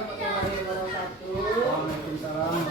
warahmatullahi wabarakatuh. Waalaikumsalam.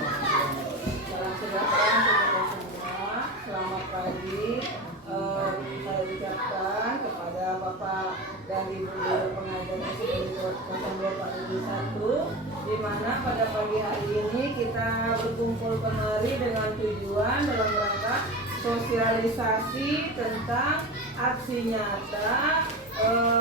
Salam sejahtera untuk kita semua. Selamat pagi. Saya ucapkan kepada Bapak dan Ibu guru pengajar SD 0241, di mana pada pagi hari ini kita berkumpul kemari dengan tujuan dalam rangka sosialisasi tentang aksi nyata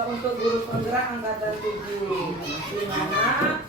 untuk guru penggerak angkatan 7, di mana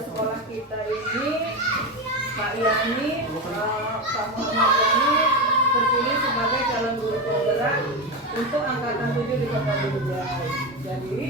sekolah kita ini Pak Yani, Pak Muhammad Yani terpilih sebagai calon guru penggerak untuk angkatan 7 di Kota Binjai. Jadi,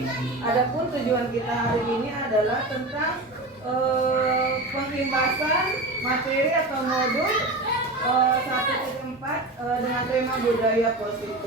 adapun tujuan kita hari ini adalah tentang pengimbasan materi atau modul 1.4 dengan tema budaya positif.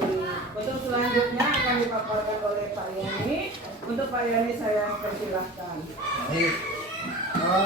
Untuk selanjutnya akan dipaparkan oleh Pak Yani. Untuk Pak Yani saya persilahkan. Baik.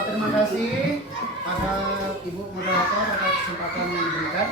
Terima kasih pada Ibu moderator atas kesempatan yang diberikan.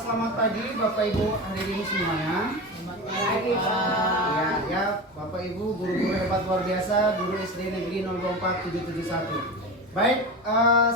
Selamat pagi Bapak Ibu hadirin semuanya. Pagi Pak. Ya, Bapak Ibu guru-guru hebat luar biasa, guru SD Negeri 024771. Baik,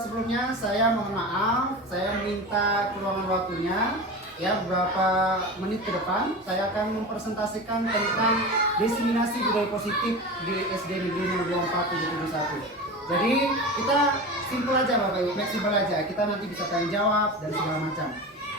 sebelumnya saya mohon maaf, saya minta keluangan waktunya. Ya, beberapa menit ke depan saya akan mempresentasikan tentang diseminasi budaya positif di SD Negeri 024771. Jadi kita simpel aja Bapak Ibu, fleksibel aja. Kita nanti bisa tanya jawab dan segala macam.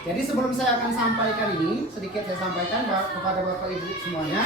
Jadi sebelum saya akan sampaikan ini, sedikit saya sampaikan kepada Bapak Ibu semuanya.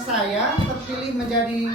Saya terpilih menjadi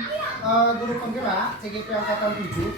guru penggerak CGP Angkatan 7.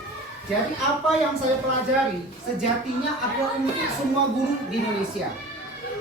Jadi apa yang saya pelajari sejatinya adalah untuk semua guru di Indonesia.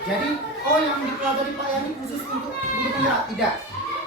Jadi yang dipelajari Pak Yani khusus untuk guru penggerak, tidak.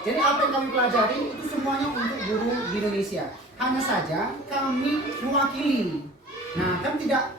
Jadi apa yang kami pelajari itu semuanya untuk guru di Indonesia. Hanya saja kami mewakili. Nah, kan tidak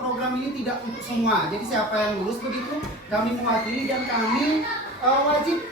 program ini tidak untuk semua. Jadi siapa yang lulus begitu, kami mewakili dan kami wajib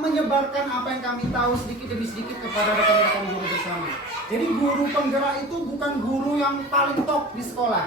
menyebarkan apa yang kami tahu sedikit demi sedikit kepada rekan-rekan guru bersama. Jadi guru penggerak itu bukan guru yang paling top di sekolah.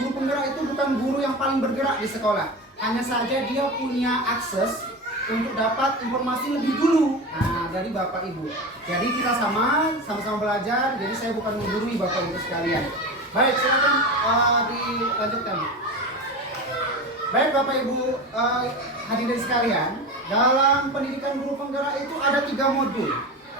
Guru penggerak itu bukan guru yang paling bergerak di sekolah. Hanya saja dia punya akses untuk dapat informasi lebih dulu dari Bapak Ibu. Jadi kita sama-sama belajar. Jadi saya bukan menggurui Bapak Ibu sekalian. Baik, silakan dilanjutkan. Baik Bapak Ibu hadirin sekalian, dalam pendidikan guru penggerak itu ada 3 modul.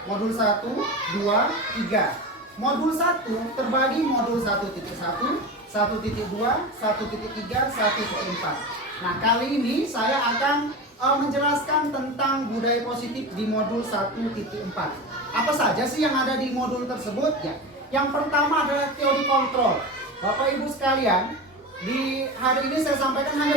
Modul 1, 2, 3. Modul 1 terbagi modul 1.1, 1.2, 1.3, 1.4. Nah, kali ini saya akan menjelaskan tentang budaya positif di modul 1.4. Apa saja sih yang ada di modul tersebut? Ya, yang pertama adalah teori kontrol. Bapak Ibu sekalian, di hari ini saya sampaikan hanya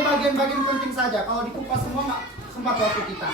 bagian-bagian penting saja. Kalau dikupas semua nggak sempat waktu kita.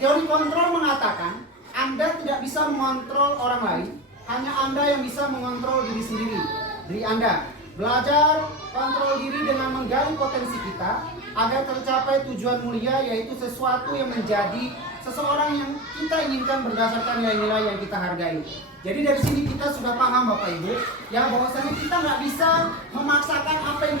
Teori kontrol mengatakan Anda tidak bisa mengontrol orang lain, hanya Anda yang bisa mengontrol diri sendiri, diri Anda. Belajar kontrol diri dengan menggali potensi kita agar tercapai tujuan mulia, yaitu sesuatu yang menjadi seseorang yang kita inginkan berdasarkan nilai-nilai yang kita hargai. Jadi dari sini kita sudah paham Bapak Ibu, ya bahwasanya kita nggak bisa memaksakan apa yang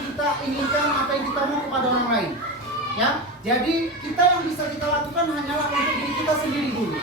kita inginkan, apa yang kita mau kepada orang lain. Ya, jadi kita yang bisa kita lakukan hanyalah untuk diri kita sendiri dulu.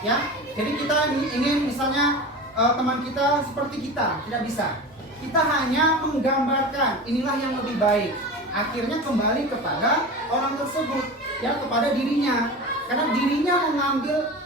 Ya, jadi kita ingin misalnya teman kita seperti kita, tidak bisa. Kita hanya menggambarkan inilah yang lebih baik. Akhirnya kembali kepada orang tersebut, ya kepada dirinya. Karena dirinya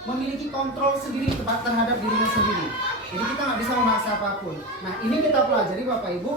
memiliki kontrol sendiri terhadap dirinya sendiri. Jadi kita nggak bisa memaksa apapun. Nah, ini kita pelajari Bapak Ibu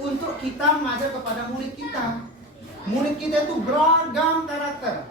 untuk kita mengajar kepada murid kita. Murid kita itu beragam karakter,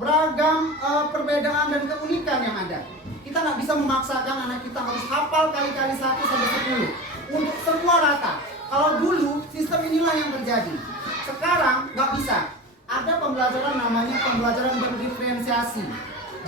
beragam perbedaan dan keunikan yang ada. Kita nggak bisa memaksakan anak kita harus hafal kali-kali 1 sampai 10 untuk semua rata. Kalau dulu sistem inilah yang terjadi. Sekarang nggak bisa. Ada pembelajaran namanya pembelajaran berdiferensiasi.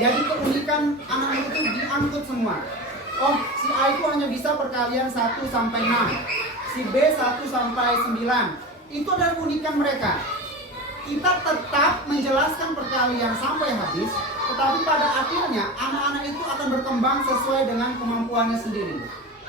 Jadi keunikan anak itu diangkut semua. Si A itu hanya bisa perkalian 1 sampai 6. Si B 1 sampai 9. Itu adalah keunikan mereka. Kita tetap menjelaskan perkalian sampai habis, tetapi pada akhirnya anak-anak itu akan berkembang sesuai dengan kemampuannya sendiri.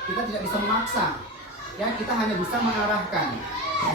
Kita tidak bisa memaksa. Ya, kita hanya bisa mengarahkan.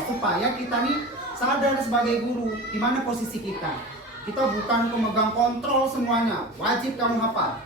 Supaya kita nih sadar sebagai guru di mana posisi kita. Kita bukan pemegang kontrol semuanya, wajib kamu hafal.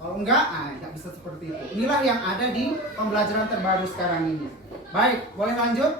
Kalau enggak, nggak bisa seperti itu. Inilah yang ada di pembelajaran terbaru sekarang ini. Baik, boleh lanjut?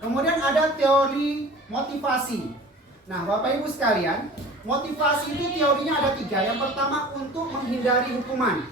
Kemudian ada teori motivasi. Nah, Bapak Ibu sekalian, motivasi ini teorinya ada 3. Yang pertama, untuk menghindari hukuman.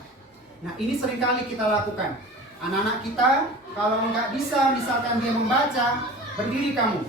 Nah, ini seringkali kita lakukan. Anak-anak kita, kalau nggak bisa, misalkan dia membaca, berdiri kamu.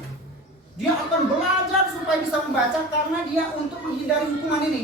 Dia akan belajar supaya bisa membaca karena dia untuk menghindari hukuman ini.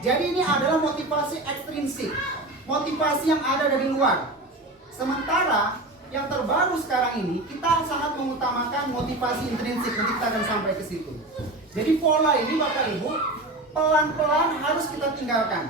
Jadi ini adalah motivasi ekstrinsik, motivasi yang ada dari luar. Sementara yang terbaru sekarang ini, kita sangat mengutamakan motivasi intrinsik. Nanti kita akan sampai ke situ. Jadi pola ini Bapak Ibu, pelan-pelan harus kita tinggalkan.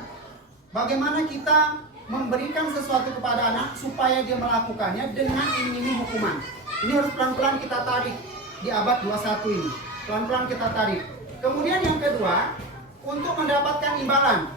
Bagaimana kita memberikan sesuatu kepada anak supaya dia melakukannya dengan iming-iming hukuman. Ini harus pelan-pelan kita tarik di abad 21 ini. Pelan-pelan kita tarik. Kemudian yang kedua, untuk mendapatkan imbalan.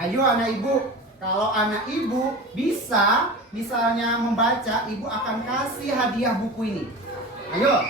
Ayo anak ibu, kalau anak ibu bisa misalnya membaca, ibu akan kasih hadiah buku ini. Ayo.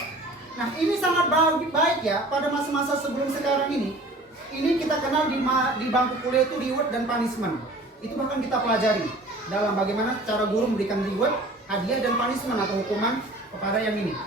Nah, ini sangat baik ya pada masa-masa sebelum sekarang ini. Ini kita kenal di bangku kuliah itu reward dan punishment. Itu bahkan kita pelajari dalam bagaimana cara guru memberikan reward, hadiah dan punishment atau hukuman kepada yang ini.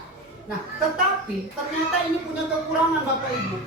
Nah, tetapi ternyata ini punya kekurangan Bapak Ibu.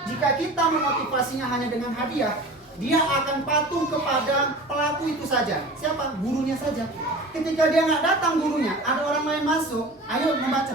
Jika kita memotivasinya hanya dengan hadiah, dia akan patuh kepada pelaku itu saja. Siapa? Gurunya saja. Ketika dia nggak datang gurunya, ada orang lain masuk, ayo membaca.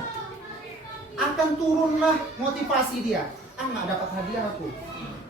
Akan turunlah motivasi dia. Nggak dapat hadiah aku.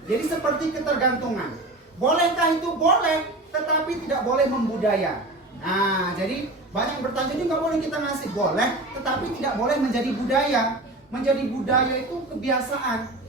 Jadi seperti ketergantungan. Bolehkah itu? Boleh, tetapi tidak boleh membudaya. Nah, jadi banyak yang bertanya, ini nggak boleh kita ngasih. Boleh, tetapi tidak boleh menjadi budaya. Menjadi budaya itu kebiasaan.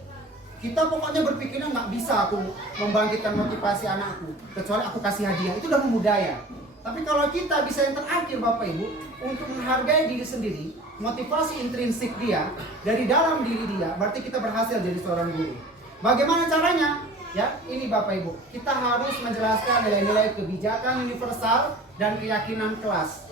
Kita pokoknya berpikirnya nggak bisa aku membangkitkan motivasi anakku kecuali aku kasih hadiah, itu udah membudaya. Tapi kalau kita bisa yang terakhir Bapak Ibu, untuk menghargai diri sendiri, motivasi intrinsik dia dari dalam diri dia, berarti kita berhasil jadi seorang guru. Bagaimana caranya? Ya, ini Bapak Ibu, kita harus menjelaskan nilai-nilai kebijakan universal dan keyakinan kelas.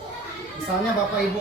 Misalnya Bapak Ibu,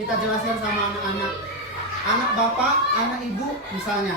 kita jelaskan sama anak-anak, anak Bapak, anak Ibu misalnya,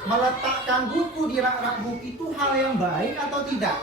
meletakkan buku di rak-rak buku itu hal yang baik atau tidak?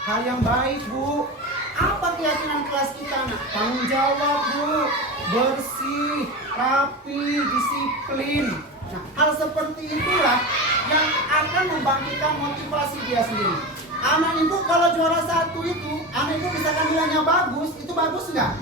Hal yang baik, Bu. Apa keyakinan kelas kita, nak? Tanggung jawab, Bu. Bersih, rapi, disiplin. Nah, hal seperti itulah yang akan membangkitkan motivasi dia sendiri. Anak ibu kalau juara 1 itu, anak ibu misalkan nilainya bagus, itu bagus nggak?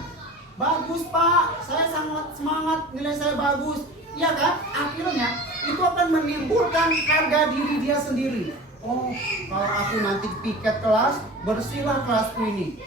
Bagus, Pak. Saya sangat semangat, nilai saya bagus. Iya kan? Akhirnya itu akan menimbulkan harga diri dia sendiri. Oh, kalau aku nanti piket kelas, bersihlah kelasku ini.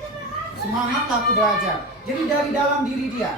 Semangatlah aku belajar. Jadi dari dalam diri dia.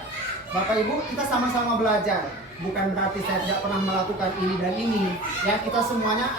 Bapak Ibu, kita sama-sama belajar. Bukan berarti saya tidak pernah melakukan ini dan ini. Ya, kita semuanya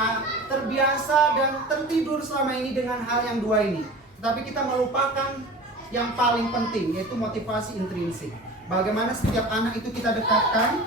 terbiasa dan tertidur selama ini dengan hal yang dua ini. Tapi kita melupakan yang paling penting, yaitu motivasi intrinsik. Bagaimana setiap anak itu kita dekatkan,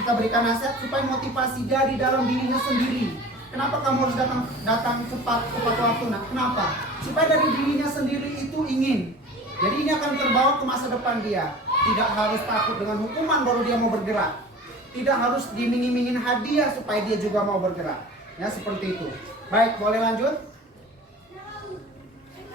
kita berikan nasihat supaya motivasi dari dalam dirinya sendiri. Kenapa kamu harus datang cepat waktu? Nah, kenapa? Supaya dari dirinya sendiri itu ingin. Jadi ini akan terbawa ke masa depan dia. Tidak harus takut dengan hukuman baru dia mau bergerak. Tidak harus dimingin-mingin hadiah supaya dia juga mau bergerak. Ya, seperti itu. Baik, boleh lanjut?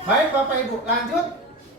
Baik Bapak Ibu, lanjut.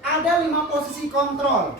Ada 5 posisi kontrol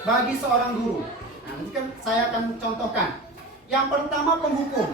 bagi seorang guru. Nah, nanti kan saya akan contohkan. Yang pertama, penghukum.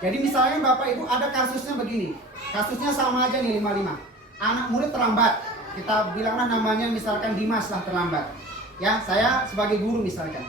Jadi misalnya Bapak Ibu ada kasusnya begini. Kasusnya sama aja nih 55. Anak murid terlambat. Kita bilanglah namanya misalkan Dimas lah terlambat. Ya, saya sebagai guru misalkan.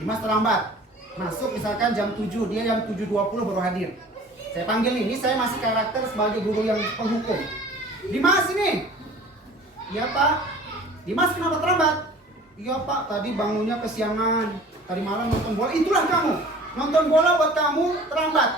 Dimas terlambat. Masuk misalkan jam 7, dia jam 7.20 baru hadir. Saya panggil ini, saya masih karakter sebagai guru yang penghukum. Dimas ini. Iya Pak. Dimas kenapa terlambat? Iya Pak, tadi bangunnya kesiangan. Tadi malam nonton bola. Itulah kamu. Nonton bola buat kamu terlambat.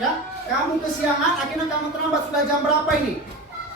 Ya, kamu kesiangan, akhirnya kamu terlambat. Sudah jam berapa ini?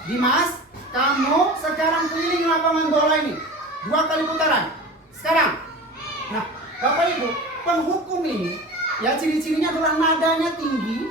Dimas, kamu sekarang keliling lapangan bola ini 2 kali putaran. Sekarang. Nah, Bapak Ibu, penghukum ini ya ciri-cirinya adalah nadanya tinggi,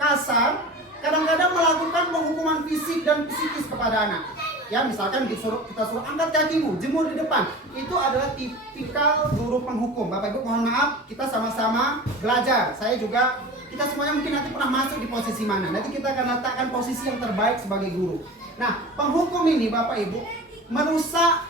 kasar, kadang-kadang melakukan penghukuman fisik dan psikis kepada anak. Ya, misalkan kita suruh angkat kakimu, jemur di depan. Itu adalah tipikal guru penghukum. Bapak Ibu mohon maaf, kita sama-sama belajar. Saya juga kita semuanya mungkin nanti pernah masuk di posisi mana. Nanti kita akan letakkan posisi yang terbaik sebagai guru. Nah, penghukum ini Bapak Ibu merusak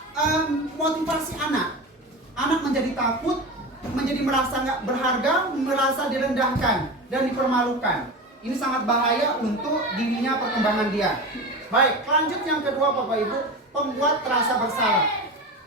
motivasi anak. Anak menjadi takut, menjadi merasa nggak berharga, merasa direndahkan dan dipermalukan. Ini sangat bahaya untuk dirinya, perkembangan dia. Baik, lanjut yang kedua Bapak Ibu, pembuat terasa bersalah.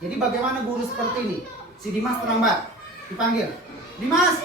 Jadi bagaimana guru seperti ini? Si Dimas terlambat, dipanggil. Dimas,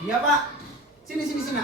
iya Pak. Sini. Nak.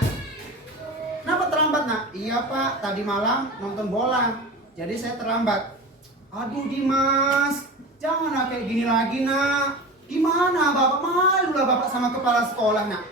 Kenapa terlambat nak? Iya Pak, tadi malam nonton bola. Jadi saya terlambat. Aduh Dimas, jangan kayak gini lagi nak. Gimana Bapak? Malu lah Bapak sama kepala sekolah nak.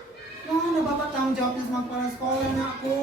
Mana Bapak tanggung jawabnya sama kepala sekolah nakku?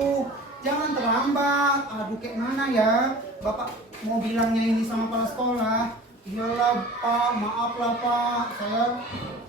Jangan terlambat. Aduh kayak mana ya? Bapak mau bilangnya ini sama kepala sekolah. Iyalah Pak, maaf lah Pak. Saya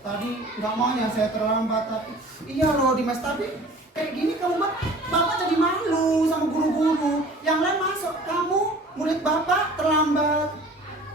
tadi nggak maunya saya terlambat. Tapi iya loh Dimas, tapi kayak gini kamu Bapak jadi malu sama guru-guru. Yang lain masuk, kamu murid Bapak terlambat.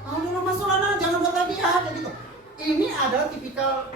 Aduh masuklah nah, jangan buat lagi ya. Gitu. Ini adalah tipikal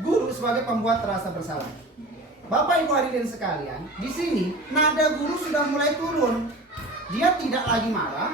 guru sebagai pembuat terasa bersalah. Bapak Ibu hadirin sekalian, di sini nada guru sudah mulai turun. Dia tidak lagi marah,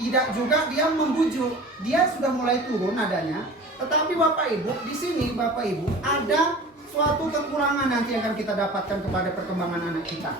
tidak juga dia membujuk. Dia sudah mulai turun nadanya. Tetapi Bapak Ibu, di sini Bapak Ibu ada suatu kekurangan nanti yang akan kita dapatkan kepada perkembangan anak kita.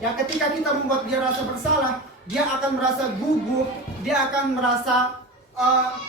Ya ketika kita membuat dia rasa bersalah, dia akan merasa gugup, dia akan merasa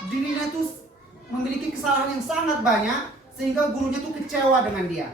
dirinya itu memiliki kesalahan yang sangat banyak sehingga gurunya itu kecewa dengan dia.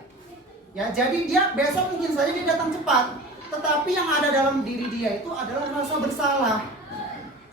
Ya, jadi dia besok mungkin saja dia datang cepat, tetapi yang ada dalam diri dia itu adalah rasa bersalah.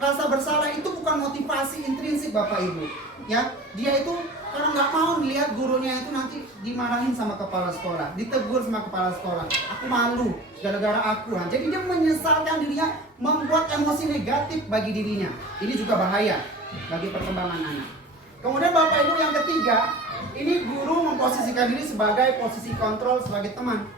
Rasa bersalah itu bukan motivasi intrinsik Bapak Ibu. Ya, dia itu karena nggak mau melihat gurunya itu nanti dimarahin sama kepala sekolah, ditegur sama kepala sekolah. Aku malu gara-gara aku. Nah, jadi dia menyesalkan dirinya, membuat emosi negatif bagi dirinya. Ini juga bahaya bagi perkembangan anak. Kemudian Bapak Ibu yang ketiga, ini guru memposisikan diri sebagai posisi kontrol sebagai teman.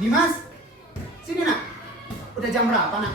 Dimas, sini nak. Udah jam berapa nak?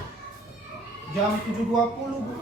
Jam 7.20 Bu.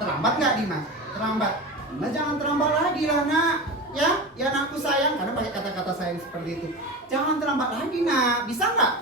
Terlambat nggak Dimas? Terlambat. Nah jangan terlambat lagi lah nak. Ya anakku sayang, karena pakai kata-kata sayang seperti itu. Jangan terlambat lagi nak. Bisa nggak?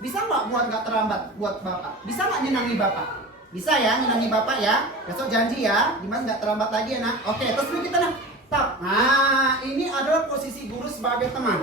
Bisa nggak buat nggak terlambat buat Bapak? Bisa nggak nyenangi Bapak? Bisa ya nyenangi Bapak ya. Besok janji ya, Dimas nggak terlambat lagi ya nak. Oke, terus dulu kita nak. Tap. Nah, ini adalah posisi guru sebagai teman.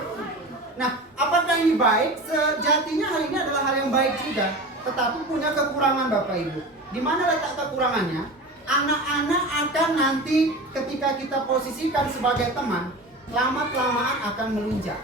Nah, apakah ini baik? Sejatinya hal ini adalah hal yang baik juga, tetapi punya kekurangan Bapak Ibu. Di mana letak kekurangannya? Anak-anak akan nanti ketika kita posisikan sebagai teman, lama-kelamaan akan melunjak.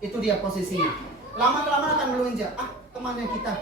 Itu dia posisinya. Lama-kelamaan akan melunjak. Temannya kita.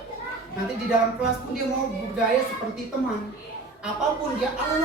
Nanti di dalam kelas pun dia mau bergaya seperti teman. Apapun dia, aku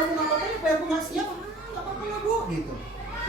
nggak siap. Apa-apa Bu, gitu.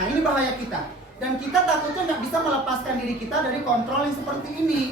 Nah ini bahaya kita. Dan kita takutnya nggak bisa melepaskan diri kita dari kontrol yang seperti ini.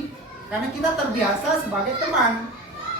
Karena kita terbiasa sebagai teman.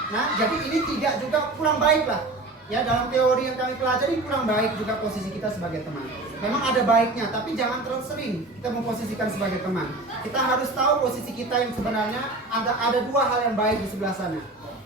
Nah jadi ini tidak juga kurang baik lah. Ya dalam teori yang kami pelajari kurang baik juga posisi kita sebagai teman. Memang ada baiknya, tapi jangan terlalu sering kita memposisikan sebagai teman. Kita harus tahu posisi kita yang sebenarnya ada dua hal yang baik di sebelah sana.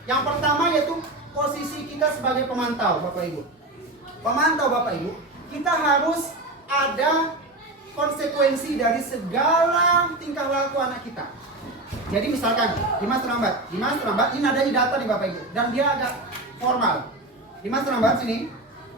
Yang pertama yaitu posisi kita sebagai pemantau Bapak Ibu. Pemantau Bapak Ibu, kita harus ada konsekuensi dari segala tingkah laku anak kita. Jadi misalkan Dimas terlambat, ini nadanya data nih Bapak Ibu, dan dia agak formal. Dimas terlambat sini,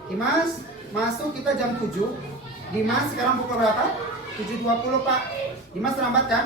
Dimas masuk kita jam 7. Dimas sekarang pukul berapa? 7.20 Pak. Dimas terlambat kan?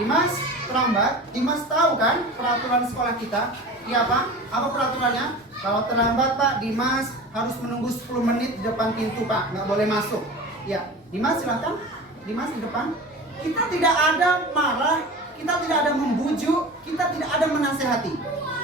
Dimas terlambat. Dimas tahu kan peraturan sekolah kita? Iya Pak. Apa peraturannya? Kalau terlambat Pak, Dimas harus menunggu 10 menit di depan pintu Pak, nggak boleh masuk. Ya, Dimas silahkan. Dimas di depan. Kita tidak ada marah, kita tidak ada membujuk, kita tidak ada menasehati.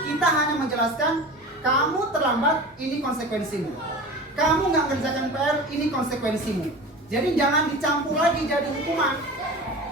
Kita hanya menjelaskan, kamu terlambat, ini konsekuensimu. Kamu nggak kerjakan PR, ini konsekuensimu. Jadi jangan dicampur lagi jadi hukuman.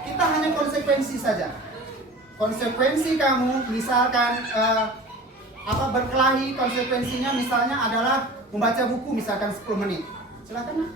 Kita hanya konsekuensi saja. Konsekuensi kamu, misalkan berkelahi, konsekuensinya misalnya adalah membaca buku misalkan 10 menit. Silakan.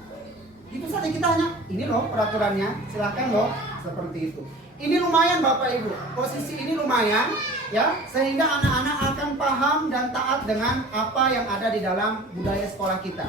Itu saja kita hanya, ini loh peraturannya, silakan loh, seperti itu. Ini lumayan Bapak Ibu, posisi ini lumayan ya, sehingga anak-anak akan paham dan taat dengan apa yang ada di dalam budaya sekolah kita.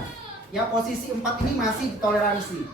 Ya, posisi 4 ini masih ditoleransi.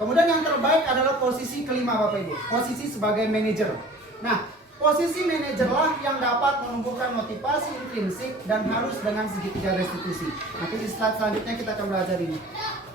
Kemudian yang terbaik adalah posisi kelima Bapak Ibu, posisi sebagai manajer. Nah, posisi manajer lah yang dapat menumbuhkan motivasi intrinsik dan harus dengan segitiga restitusi. Nanti di slide selanjutnya kita akan belajar ini.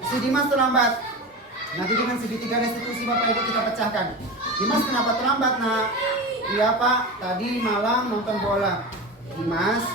Si Dimas terlambat. Nanti dengan segitiga restitusi Bapak Ibu kita pecahkan. Dimas kenapa terlambat nak? Iya Pak, tadi malam nonton bola. Dimas,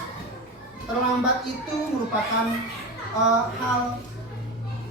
terlambat itu merupakan hal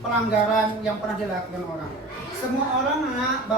pelanggaran yang pernah dilakukan orang. Semua orang nak,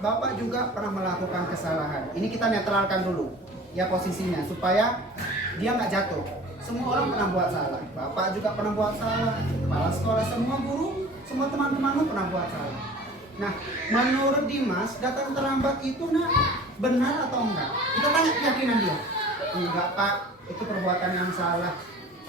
bapak juga pernah melakukan kesalahan. Ini kita netralkan dulu ya posisinya supaya dia nggak jatuh. Semua orang pernah buat salah. Bapak juga pernah buat salah. Kepala sekolah, semua guru, semua teman-temanmu pernah buat salah. Nah, menurut Dimas datang terlambat itu nak benar atau enggak? Kita tanya keyakinan dia. Enggak Pak, itu perbuatan yang salah.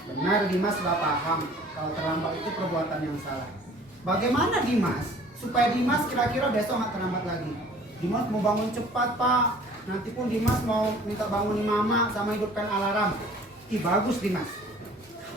Benar Dimas nggak paham kalau terlambat itu perbuatan yang salah. Bagaimana Dimas supaya Dimas kira-kira besok nggak terlambat lagi? Dimas mau bangun cepat Pak. Nanti pun Dimas mau minta bangunin mama sama hidupkan alarm. Ih bagus Dimas.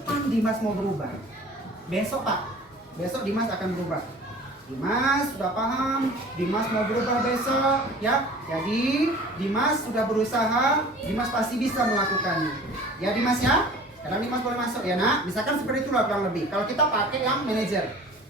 Kapan Dimas mau berubah? Besok Pak. Besok Dimas akan berubah. Dimas sudah paham. Dimas mau berubah besok ya. Jadi Dimas sudah berusaha. Dimas pasti bisa melakukannya. Ya Dimas ya. Sekarang Dimas boleh masuk ya nak. Misalkan seperti itulah kurang lebih. Kalau kita pakai yang manajer.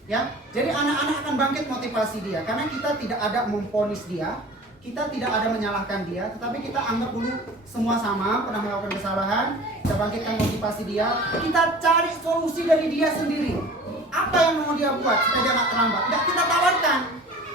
Ya, jadi anak-anak akan bangkit motivasi dia karena kita tidak ada memponis dia, kita tidak ada menyalahkan dia, tetapi kita anggap dulu semua sama, pernah melakukan kesalahan, kita bangkitkan motivasi dia, kita cari solusi dari dia sendiri. Apa yang mau dia buat supaya dia nggak terlambat? Nggak kita tawarkan,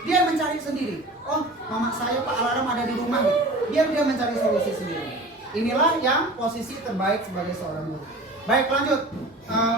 dia mencari sendiri. Oh, mama saya Pak alarm ada di rumah, dia mencari solusi sendiri. Inilah yang posisi terbaik sebagai seorang guru. Baik lanjut,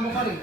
Bu Kali.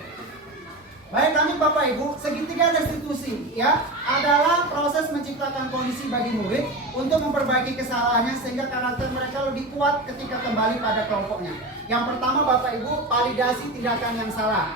Baik lanjut Bapak Ibu, segitiga restitusi ya adalah proses menciptakan kondisi bagi murid untuk memperbaiki kesalahannya sehingga karakter mereka lebih kuat ketika kembali pada kelompoknya. Yang pertama Bapak Ibu, validasi tindakan yang salah.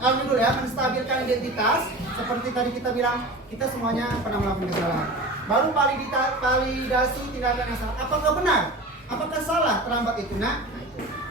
Kalau dulu ya, menstabilkan identitas seperti tadi kita bilang kita semuanya pernah melakukan kesalahan. Baru validasi tindakan yang salah. Apakah benar? Apakah salah terlambat itu? Nah,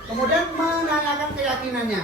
kemudian menanyakan keyakinannya.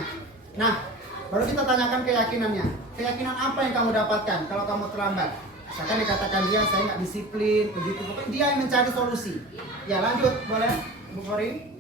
Nah, baru kita tanyakan keyakinannya. Keyakinan apa yang kamu dapatkan kalau kamu terlambat? Misalkan dikatakan dia saya nggak disiplin, begitu. Pokoknya dia yang mencari solusi. Ya lanjut, boleh Bu Kori.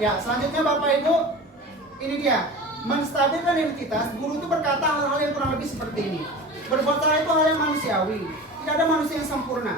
Ya selanjutnya Bapak Ibu, ini dia menstabilkan identitas. Guru itu berkata hal-hal yang kurang lebih seperti ini. Berbuat salah itu hal yang manusiawi. Tidak ada manusia yang sempurna.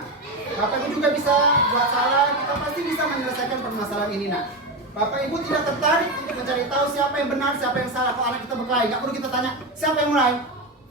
Bapak Ibu juga bisa buat salah. Kita pasti bisa menyelesaikan permasalahan ini nak. Bapak Ibu tidak tertarik untuk mencari tahu siapa yang benar, siapa yang salah. Kalau anak kita berkelahi, nggak perlu kita tanya siapa yang mulai.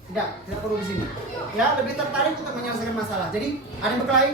Tidak perlu di sini. Ya, lebih tertarik untuk menyelesaikan masalah. Jadi ada yang berkelahi,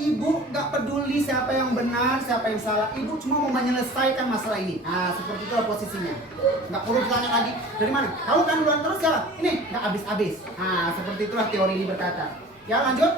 ibu nggak peduli siapa yang benar, siapa yang salah. Ibu cuma mau menyelesaikan masalah ini. Nah, seperti itulah posisinya. Nggak perlu ditanya lagi dari mana. Kamu kan duluan terus ya? Ini nggak habis-habis. Nah, seperti itulah teori ini berkata. Ya lanjut.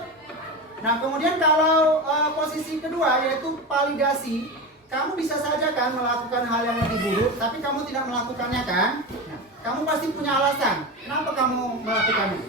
Nah, kemudian kalau posisi kedua yaitu validasi. Kamu bisa saja kan melakukan hal yang lebih buruk, tapi kamu tidak melakukannya kan? Nah, kamu pasti punya alasan. Kenapa kamu melakukannya?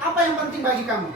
Apa yang penting bagi kamu?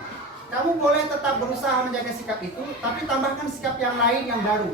Kamu boleh tetap berusaha menjaga sikap itu, tapi tambahkan sikap yang lain yang baru.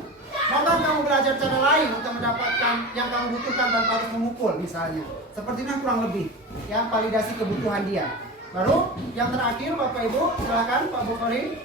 Bahkan kamu belajar cara lain untuk mendapatkan yang kamu butuhkan tanpa harus memukul misalnya. Seperti ini kurang lebih. Ya, validasi kebutuhan dia. Baru yang terakhir Bapak Ibu, silakan Pak Bukhari.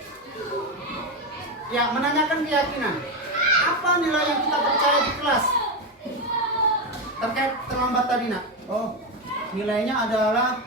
Ya, menanyakan keyakinan. Apa nilai yang kita percaya di kelas terkait terlambat tadi nak? Oh, nilainya adalah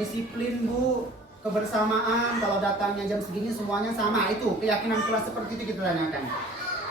disiplin Bu, kebersamaan, kalau datangnya jam segini semuanya sama. Itu keyakinan kelas seperti itu kita tanyakan.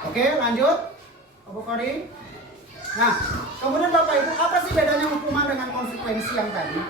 Oke lanjut Pak Bukhari. Nah kemudian Bapak Ibu, apa sih bedanya hukuman dengan konsekuensi yang tadi?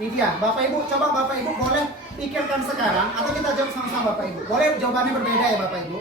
Ini dia Bapak Ibu, coba Bapak Ibu boleh pikirkan sekarang atau kita jawab sama-sama Bapak Ibu. Boleh jawabannya berbeda ya Bapak Ibu.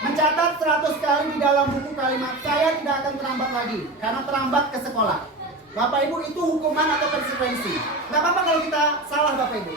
Mencatat 100 kali di dalam buku kalimat saya tidak akan terlambat lagi karena terlambat ke sekolah. Bapak Ibu itu hukuman atau konsekuensi? Gak apa-apa kalau kita salah Bapak Ibu.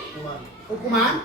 Hukuman,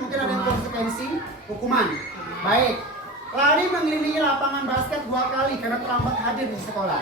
mungkin ada yang konsekuensi. Hukuman. Baik. Lari mengelilingi lapangan basket 2 kali karena terlambat hadir di sekolah.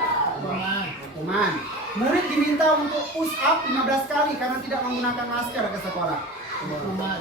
Hukuman. Murid diminta untuk push up 15 kali karena tidak menggunakan masker ke sekolah. Hukuman.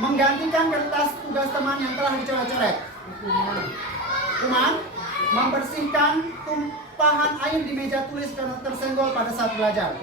Menggantikan kertas tugas teman yang telah dicoret-coret. Hukuman. Membersihkan tumpahan air di meja tulis karena tersenggol pada saat belajar.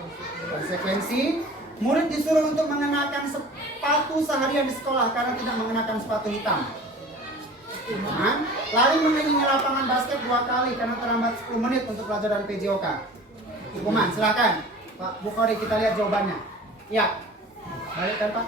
Konsekuensi. Murid disuruh untuk mengenakan sepatu seharian di sekolah karena tidak mengenakan sepatu hitam. Lari mengelilingi lapangan basket 2 kali karena terlambat 10 menit untuk pelajaran PJOK. Hukuman, silakan Pak Bukhari, kita lihat jawabannya. Ya, balik kan Pak?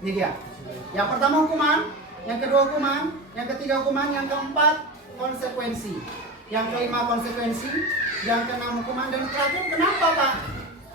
Ini dia. Yang pertama hukuman, yang kedua hukuman, yang ketiga hukuman, yang keempat konsekuensi, yang kelima konsekuensi, yang keenam hukuman, dan terakhir kenapa Pak?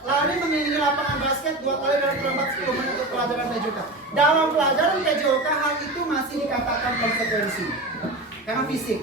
Lari mengelilingi lapangan basket 2 kali dan terlambat 10 menit untuk pelajaran PJOK. Dalam pelajaran PJOK hal itu masih dikatakan konsekuensi karena fisik,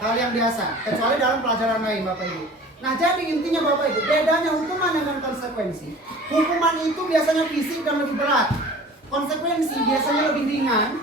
hal yang biasa, kecuali dalam pelajaran lain Bapak Ibu. Nah, jadi intinya Bapak Ibu, bedanya hukuman dengan konsekuensi. Hukuman itu biasanya fisik dan lebih berat. Konsekuensi biasanya lebih ringan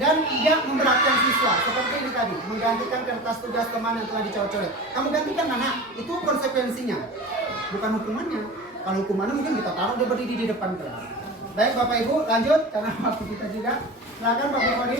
dan tidak memberatkan siswa. Seperti ini tadi, menggantikan kertas tugas teman yang telah dicoret-coret. Kamu gantikan anak, itu konsekuensinya, bukan hukumannya. Kalau hukumannya mungkin kita taruh dia berdiri di depan kelas. Baik Bapak Ibu, lanjut karena waktu kita juga. Silakan Pak Bukhari.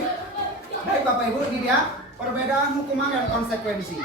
Baik Bapak Ibu, ini dia perbedaan hukuman dan konsekuensi.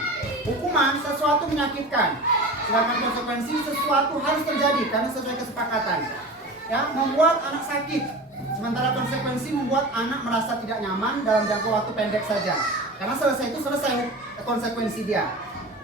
Hukuman sesuatu menyakitkan, sedangkan konsekuensi sesuatu harus terjadi karena sesuai kesepakatan. Ya, membuat anak sakit. Sementara konsekuensi membuat anak merasa tidak nyaman dalam jangka waktu pendek saja. Karena selesai itu selesai konsekuensi dia.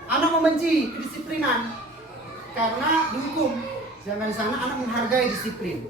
Anak membenci kedisiplinan karena dihukum. Sedangkan di sana anak menghargai disiplin.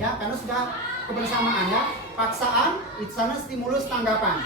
Ya, karena sudah kebersamaan ya. Paksaan, di sana stimulus tanggapan.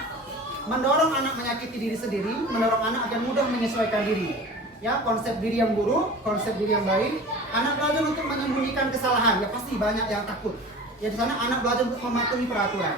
Mendorong anak menyakiti diri sendiri, mendorong anak agar mudah menyesuaikan diri. Ya, konsep diri yang buruk, konsep diri yang baik. Anak belajar untuk menyembunyikan kesalahan. Ya pasti banyak yang takut. Ya di sana anak belajar untuk mematuhi peraturan.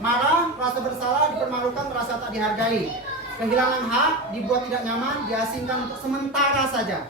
Marah, rasa bersalah, dipermalukan, merasa tak dihargai. Kehilangan hak, dibuat tidak nyaman, diasingkan untuk sementara saja.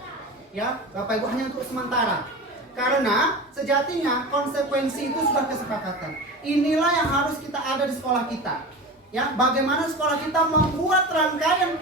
Ya, Bapak Ibu, hanya untuk sementara. Karena sejatinya konsekuensi itu sudah kesepakatan. Inilah yang harus kita ada di sekolah kita. Ya, bagaimana sekolah kita membuat rangkaian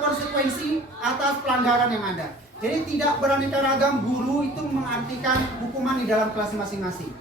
konsekuensi atas pelanggaran yang ada. Jadi tidak beraneka ragam guru itu mengartikan hukuman di dalam kelas masing-masing.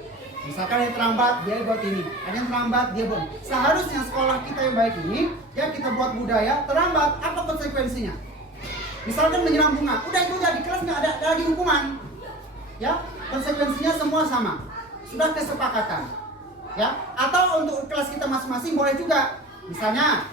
Misalkan yang terlambat, dia buat ini. Ada yang terlambat, dia buat. Seharusnya sekolah kita yang baik ini, ya kita buat budaya, terlambat, apa konsekuensinya? Misalkan menyiram bunga, udah itu aja, di kelas nggak ada lagi hukuman. Ya, konsekuensinya semua sama. Sudah kesepakatan. Ya, atau untuk kelas kita masing-masing boleh juga. Misalnya,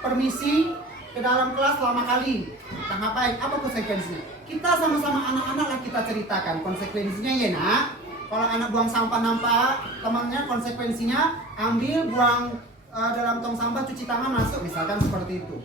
permisi ke dalam kelas lama kali. Kita ngapain? Apa konsekuensinya? Kita sama-sama anak-anak lah kita ceritakan konsekuensinya ya nak. Kalau anak buang sampah nampak temannya, konsekuensinya ambil buang dalam tong sampah, cuci tangan, masuk, misalkan seperti itu.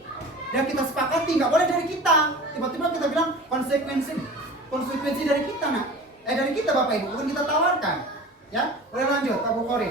Dan kita sepakati, nggak boleh dari kita. Tiba-tiba kita bilang konsekuensi dari kita nak. Dari kita Bapak Ibu, bukan kita tawarkan. Ya, boleh lanjut Pak Bukhari.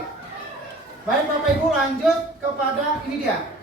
Baik Bapak Ibu, lanjut kepada ini dia.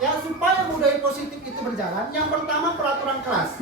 Ya, supaya budaya positif itu berjalan, yang pertama peraturan kelas.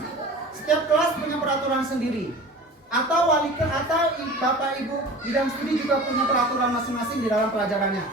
Setiap kelas punya peraturan sendiri. Atau wali atau Bapak Ibu bidang studi juga punya peraturan masing-masing di dalam pelajarannya.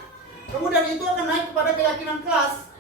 Kemudian itu akan naik kepada keyakinan kelas.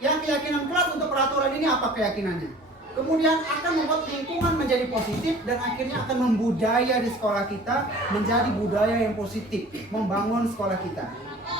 Yang keyakinan kelas untuk peraturan ini apa keyakinannya? Kemudian akan membuat lingkungan menjadi positif dan akhirnya akan membudaya di sekolah kita menjadi budaya yang positif, membangun sekolah kita.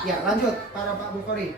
Ya, lanjut para Pak Bukhari.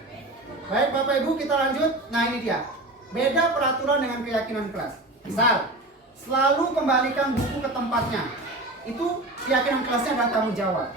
Baik Bapak Ibu, kita lanjut. Nah, ini dia. Beda peraturan dengan keyakinan kelas. Misal, selalu kembalikan buku ke tempatnya. Itu keyakinan kelasnya adalah tanggung jawab.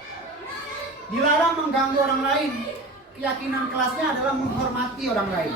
Dilarang mengganggu orang lain. Keyakinan kelasnya adalah menghormati orang lain.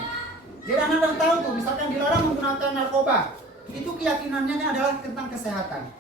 Jadi anak tahu tuh, misalkan dilarang menggunakan narkoba. Itu keyakinannya adalah tentang kesehatan.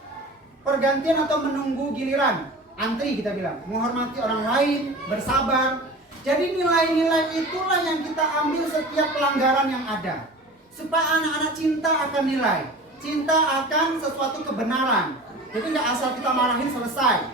Pergantian atau menunggu giliran. Antri kita bilang. Menghormati orang lain, bersabar. Jadi nilai-nilai itulah yang kita ambil setiap pelanggaran yang ada. Supaya anak-anak cinta akan nilai. Cinta akan sesuatu kebenaran. Jadi nggak asal kita marahin selesai.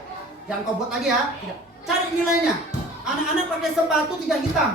Jangan kau buat lagi ya. Tidak. Cari nilainya. Anak-anak pakai sepatu 3 hitam.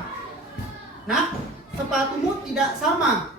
Nah, sepatumu tidak sama.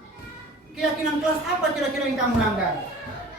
Keyakinan kelas apa kira-kira yang kamu langgar?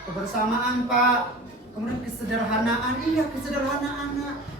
Kebersamaan Pak. Kemudian kesederhanaan. Iya, kesederhanaan.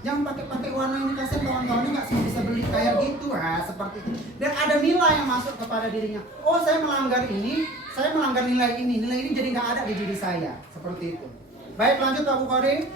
Jangan pakai warna ini, kasih kawan-kawannya nggak semua bisa beli kayak gitu. Nah, seperti itu. Dan ada nilai yang masuk kepada dirinya. Oh, saya melanggar ini. Saya melanggar nilai ini. Nilai ini jadi nggak ada di diri saya. Seperti itu. Baik, lanjut Pak Bukhari.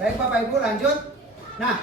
Baik Bapak Ibu, lanjut. Nah,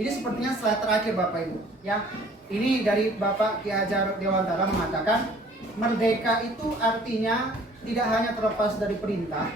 ini sepertinya slide terakhir Bapak Ibu. Ya, ini dari Bapak Ki Hajar Dewantara mengatakan merdeka itu artinya tidak hanya terlepas dari perintah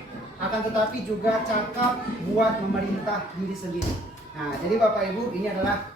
akan tetapi juga cakap buat memerintah diri sendiri. Nah, jadi Bapak Ibu, ini adalah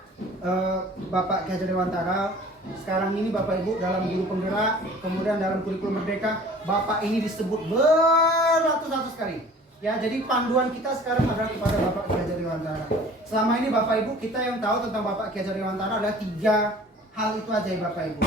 Bapak Ki Hajar Dewantara. Sekarang ini Bapak Ibu dalam guru penggerak, kemudian dalam kurikulum merdeka, Bapak ini disebut beratus-ratus kali. Ya, jadi panduan kita sekarang adalah kepada Bapak Ki Hajar Dewantara. Selama ini Bapak Ibu, kita yang tahu tentang Bapak Ki Hajar Dewantara adalah 3 hal itu aja ya Bapak Ibu.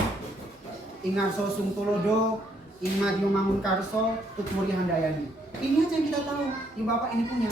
Ingarso Sungtulodo, Ingmadio Mangunkarso, Tutmuri Handayani. Ini aja yang kita tahu, yang Bapak ini punya.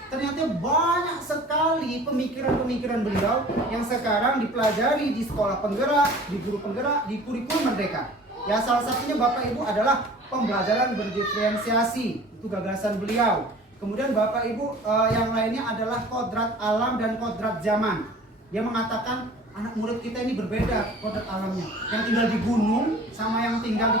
Ternyata banyak sekali pemikiran-pemikiran beliau yang sekarang dipelajari di sekolah penggerak, di guru penggerak, di kurikulum merdeka. Ya, salah satunya Bapak Ibu adalah pembelajaran berdiferensiasi, itu gagasan beliau. Kemudian Bapak Ibu yang lainnya adalah kodrat alam dan kodrat zaman. Dia mengatakan anak murid kita ini berbeda kodrat alamnya. Yang tinggal di gunung sama yang tinggal di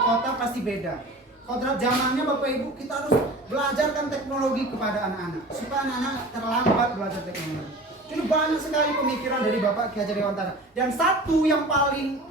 kota pasti beda. Kodrat zamannya Bapak Ibu, kita harus belajarkan teknologi kepada anak-anak supaya anak-anak terlambat belajar teknologi. Jadi banyak sekali pemikiran dari Bapak Ki Hajar Dewantara. Dan satu yang paling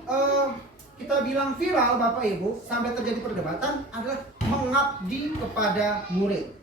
kita bilang viral Bapak Ibu sampai terjadi perdebatan adalah mengabdi kepada murid.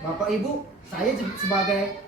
Bapak Ibu, saya sebagai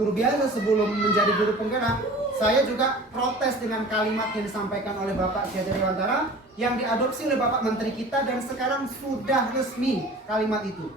guru biasa sebelum menjadi guru penggerak, saya juga protes dengan kalimat yang disampaikan oleh Bapak Ki Hajar Dewantara yang diadopsi oleh Bapak Menteri kita dan sekarang sudah resmi kalimat itu.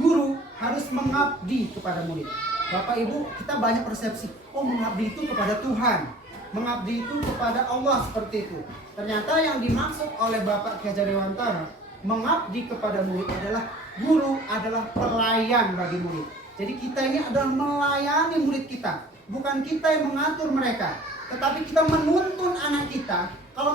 Guru harus mengabdi kepada murid. Bapak Ibu, kita banyak persepsi, oh mengabdi itu kepada Tuhan, mengabdi itu kepada Allah, seperti itu. Ternyata yang dimaksud oleh Bapak Ki Hajar Dewantara, mengabdi kepada murid adalah guru adalah pelayan bagi murid. Jadi kita ini adalah melayani murid kita, bukan kita yang mengatur mereka, tetapi kita menuntun anak kita. Kalau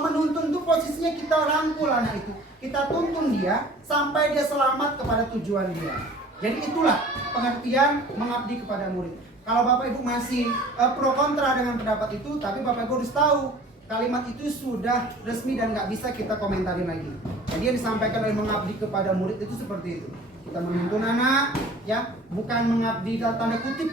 menuntun itu posisinya kita rangkul anak itu, kita tuntun dia sampai dia selamat kepada tujuan dia. Jadi itulah pengertian mengabdi kepada murid. Kalau Bapak Ibu masih pro kontra dengan pendapat itu, tapi Bapak Ibu harus tahu kalimat itu sudah resmi dan nggak bisa kita komentarin lagi. Jadi yang disampaikan oleh mengabdi kepada murid itu seperti itu. Kita menuntun anak, ya, bukan mengabdi dalam tanda kutip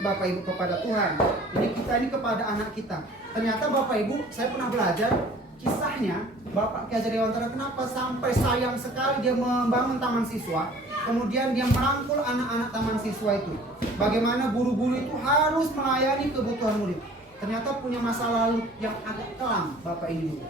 Bapak Ibu kepada Tuhan. Jadi kita ini kepada anak kita. Ternyata Bapak Ibu, saya pernah belajar kisahnya Bapak Ki Hajar Dewantara kenapa sampai sayang sekali dia membangun taman siswa, kemudian dia merangkul anak-anak taman siswa itu. Bagaimana guru-guru itu harus melayani kebutuhan murid. Ternyata punya masa lalu yang agak kelam Bapak ini.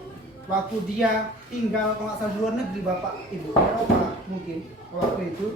Waktu dia tinggal kalau nggak salah di luar negeri Bapak Ibu, Eropa mungkin waktu itu,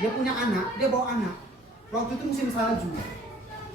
dia punya anak, dia bawa anak. Waktu itu musim salju.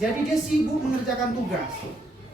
Jadi dia sibuk mengerjakan tugas.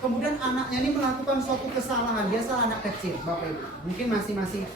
Kemudian anaknya ini melakukan suatu kesalahan, dia salah anak kecil, Bapak Ibu. Mungkin masih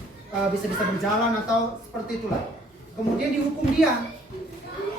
bisa berjalan atau seperti itulah. Kemudian dihukum dia,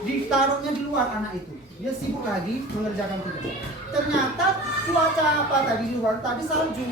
ditaruhnya di luar anak itu. Dia sibuk lagi mengerjakan tugas. Ternyata cuaca apa tadi di luar tadi salju.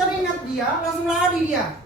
Teringat dia, langsung lari dia.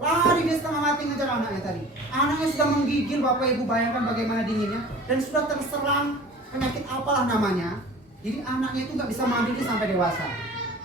Lari dia setengah mati ngejar anaknya tadi. Anaknya sudah menggigil Bapak Ibu, bayangkan bagaimana dinginnya. Dan sudah terserang penyakit apalah namanya. Jadi anaknya itu nggak bisa mandiri sampai dewasa.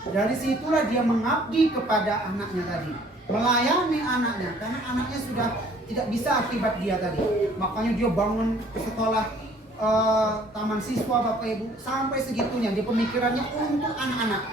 Dari situlah dia mengabdi kepada anaknya tadi, melayani anaknya, karena anaknya sudah tidak bisa akibat dia tadi. Makanya dia bangun sekolah taman siswa Bapak Ibu sampai segitunya. Dia pemikirannya untuk anak-anak,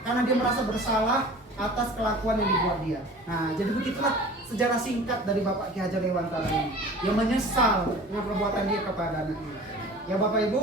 karena dia merasa bersalah atas kelakuan yang dibuat dia. Nah, jadi begitulah sejarah singkat dari Bapak Ki Hajar Dewantara ini. Dia menyesal dengan perbuatan dia kepada anaknya. Ya Bapak Ibu,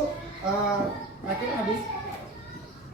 akhirnya habis.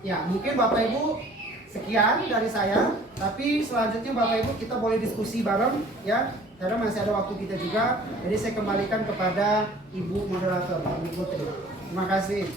Ya, mungkin Bapak Ibu sekian dari saya. Tapi selanjutnya Bapak Ibu kita boleh diskusi bareng ya, karena masih ada waktu kita juga. Jadi saya kembalikan kepada Ibu moderator, Ibu Putri. Terima kasih.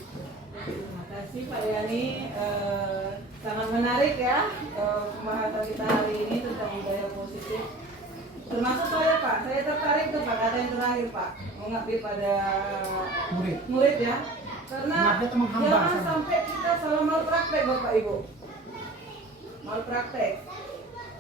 Terima kasih Pak Yani. Sangat menarik ya pembahasan kita hari ini tentang budaya positif. Termasuk saya Pak, saya tertarik tuh Pak kata yang terakhir Pak, mengabdi pada murid ya. Karena jangan sampai kita salah malpraktek Bapak Ibu. Malpraktek.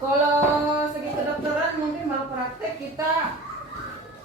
Kalau segi kedokteran mungkin malpraktek kita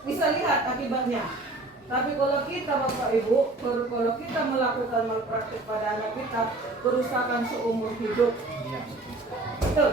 bisa lihat akibatnya. Tapi kalau kita Bapak Ibu, kalau kita melakukan malpraktek pada anak kita, kerusakan seumur hidup. Betul.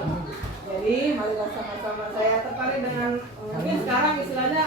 Jadi marilah sama-sama, saya tertarik dengan mungkin sekarang istilahnya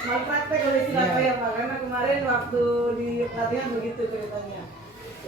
malpraktek oleh istilah saya Pak, karena kemarin waktu di pelatihan begitu ceritanya.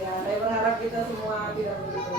Ya, saya berharap kita semua tidak begitu.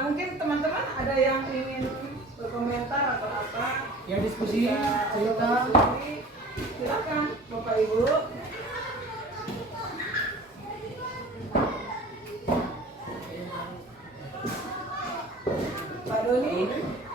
Mungkin teman-teman ada yang ingin berkomentar atau apa? Ya, diskusi, cerita. Silakan Bapak Ibu.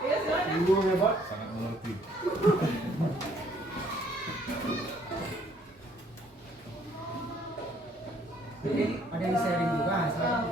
Iya, silakan. Guru hebat. Sangat mengerti. Jadi ada yang sharing juga.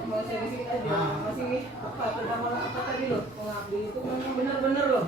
Mau sharing sedikit aja. Ah. Masih apa pertama apa tadi loh? Mengabdi itu memang benar-benar loh.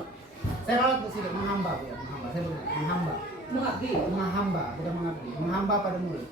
Saya ralat Bu Sidi, menghamba ya, menghamba. Saya benar, menghamba. Mengabdi. Menghamba, bukan mengabdi. Menghamba pada mulut.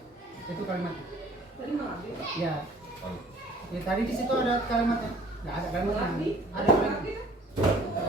Itu kalimatnya. Tadi mengabdi. Pak. Ya. Oh. Ya tadi di situ ada kalimatnya. Enggak ada kalimatnya. Mengabdi. Ada Ada kalimat. mengabdi kan?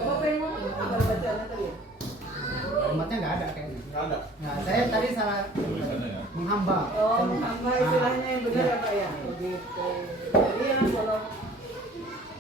Bapak yang ngomong itu apa bacaannya tadi ya? Kalimatnya enggak ada kayaknya. Nggak ada. Nah, saya tadi salah Tulisannya ya. menghamba. Oh, Saya menghamba Nah, istilahnya yang benar iya. ya Pak ya? Begitu. Jadi ya kalau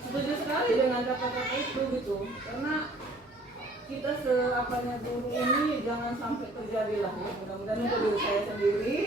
setuju sekali dengan kata-kata itu gitu. Karena kita seapanya guru ini jangan sampai terjadilah ya. Mudah-mudahan untuk diri saya sendiri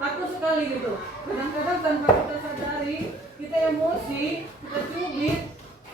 takut sekali gitu. Kadang-kadang tanpa kita sadari, kita emosi, kita cubit,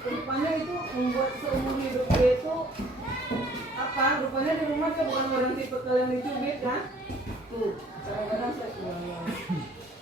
rupanya itu membuat seumur hidup dia itu apa? Rupanya di rumah kan bukan orang tipe kalian dicubit kan? Tuh, kadang-kadang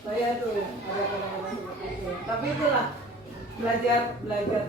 saya tuh ada kadang-kadang seperti itu. Tapi itulah belajar dan belajar.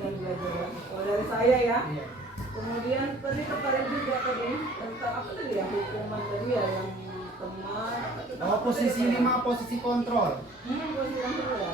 Kalau dari saya ya. Iya. Kemudian tadi tertarik juga tadi tentang apa tadi ya, hukuman tadi ya yang teman. Oh, posisi 5 posisi kontrol. Posisi yang kedua.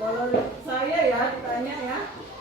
Kalau saya ya ditanya ya,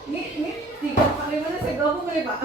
ini 3, 4, 5 ini saya gabung nih Pak.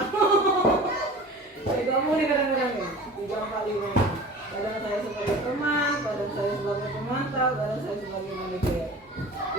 Saya gabung nih kadang-kadang nih 3, 4, 5 ini. Kadang saya sebagai teman, kadang saya sebagai pemantau, kadang saya sebagai manajer.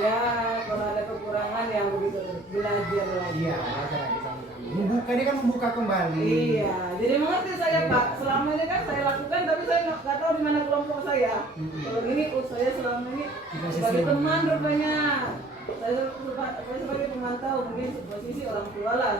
Ya kalau ada kekurangan yang begitu belajar lagi. Iya, belajar lagi sama-sama. Membuka dia kan membuka kembali. Iya, jadi mengerti saya Pak. Selama ini kan saya lakukan, tapi saya nggak tahu di mana kelompok saya. Kalau ini, saya selama ini sebagai teman rupanya. Saya sebagai pemantau, mungkin posisi orang tua lah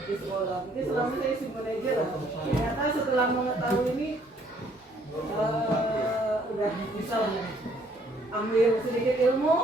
di sekolah. Mungkin selama saya si manajer lah. Ternyata setelah mengetahui ini, udah bisa lah ambil sedikit ilmu,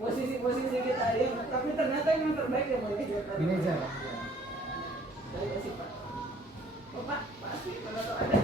posisi kita ya. Tapi ternyata yang terbaik yang manajer. Manajer. Dari kasih Pak. Oh Pak, pasti kalau tahu ada.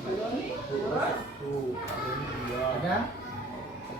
Pak Doni, Boros. Tuh, ini dia. Ada?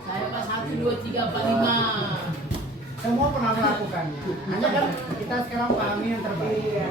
Saya pas 1, 2, 3, 4, 5. Semua pernah melakukannya. Hanya kan kita sekarang pahami yang terbaik. Iya.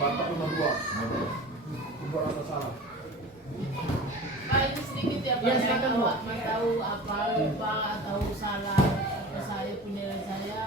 Bapak nomor 2. Ibu rasa salah. Pak ini sedikit ya Pak. Iya, silakan, Bu. Awak mau tahu apa lupa atau salah apa saya penilaian saya ya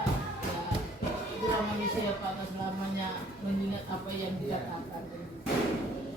itulah manusia Pak, tak selamanya mengingat apa yang dikatakan.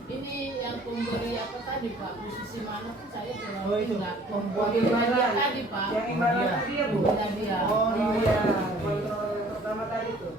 Ini yang pemberi apa tadi Pak, posisi mana pun saya Oh, selalu itu. ingat. Pemberi Dia imbalan. tadi Pak. Yang imbalan Iya. tadi ya Bu. Dia. Oh, Oh iya. iya, kontrol pertama tadi tuh.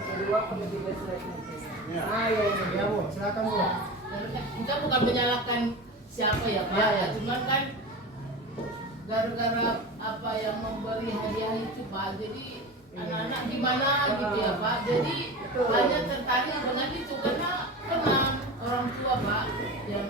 Kedua pendidikan seleksi. Iya. Ah iya. Ya Bu, silakan Bu. Kita bukan menyalahkan siapa ya Pak, Ya, ya. cuman kan gara-gara apa yang memberi hadiah itu Pak, jadi anak-anak gimana gitu ya Pak, jadi Betul. hanya tertarik dengan itu karena pernah orang tua Pak yang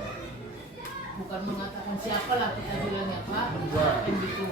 bukan mengatakan siapa lah kita bilang ya Pak, kan gitu.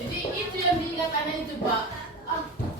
Jadi itu yang diingat anak itu Pak,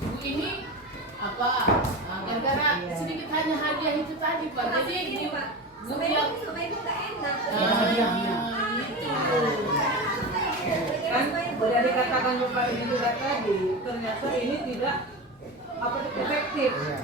bu ini apa, nah, gara-gara sedikit hanya hadiah itu tadi Pak, jadi Ini Pak, bu sama yang ibu nggak enak. Kan udah dikatakan Bapak ini juga tadi, ternyata ini tidak apa efektif. Iya.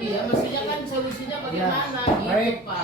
Iya, maksudnya kan solusinya bagaimana Ya. gitu Baik. Pak.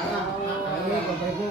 Baik, Bapak Ibu.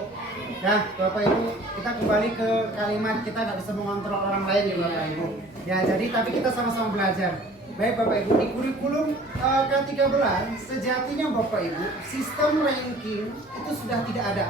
Ya, Bapak Ibu, kita kembali ke kalimat kita nggak bisa mengontrol orang lain ya Bapak Ibu. Ya, jadi tapi kita sama-sama belajar. Baik Bapak Ibu, di kurikulum K13 sejatinya Bapak Ibu sistem ranking itu sudah tidak ada.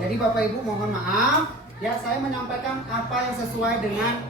Jadi Bapak Ibu mohon maaf, ya saya menyampaikan apa yang sesuai dengan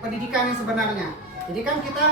pendidikan yang sebenarnya. Jadi kan kita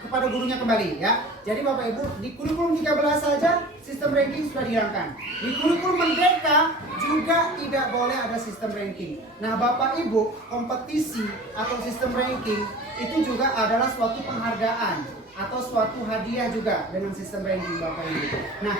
kepada gurunya kembali ya. Jadi Bapak Ibu di kurikulum 13 saja sistem ranking sudah dihilangkan. Di kurikulum merdeka juga tidak boleh ada sistem ranking. Nah Bapak Ibu, kompetisi atau sistem ranking itu juga adalah suatu penghargaan atau suatu hadiah juga dengan sistem ranking Bapak Ibu. Nah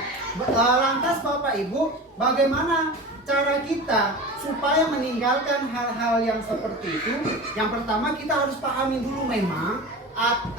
lantas Bapak Ibu, bagaimana cara kita supaya meninggalkan hal-hal yang seperti itu? Yang pertama kita harus pahami dulu memang 3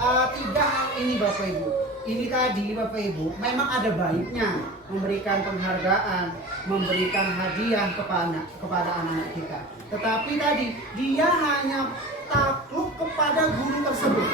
hal ini Bapak Ibu. Ini tadi Bapak Ibu memang ada baiknya memberikan penghargaan, memberikan hadiah kepada anak-anak kita. Tetapi tadi dia hanya takluk kepada guru tersebut.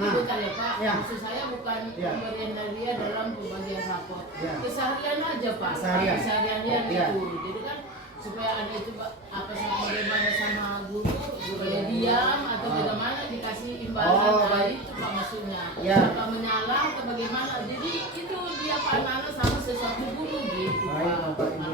Nah. bentar ya Pak. Ya. Maksud saya bukan Ya. pemberian dari dia dalam pembagian rapot. Ya. Keseharian aja Pak. Keseharian. dia Ya. itu. Jadi kan supaya ada itu Pak, apa sama bagaimana sama guru supaya diam atau bagaimana dikasih imbalan baik. itu Pak maksudnya. Ya. Apa menyalah atau bagaimana. Jadi itu dia Pak anak-anak sama sesuatu guru gitu Baik, Pak. Bapak Ibu.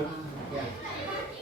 Ya.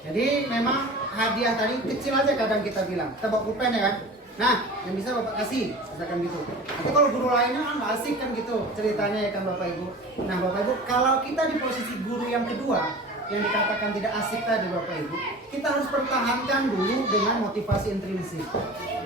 Jadi memang hadiah tadi kecil aja kadang kita bilang. Kita bawa pulpen ya kan. Nah, yang bisa Bapak kasih, misalkan gitu. Nanti kalau guru lainnya kan nggak asik kan gitu ceritanya ya kan Bapak Ibu. Nah Bapak Ibu, kalau kita di posisi guru yang kedua yang dikatakan tidak asik tadi Bapak Ibu, kita harus pertahankan dulu dengan motivasi intrinsik.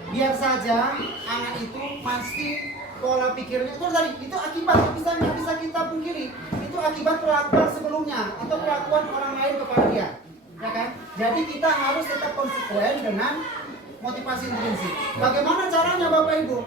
Biar saja anak itu pasti pola pikirnya itu tadi itu akibat nggak bisa kita pungkiri itu akibat perlakuan sebelumnya atau perlakuan orang lain kepada dia, ya kan? Jadi kita harus tetap konsekuen dengan motivasi intrinsik. Bagaimana caranya Bapak Ibu?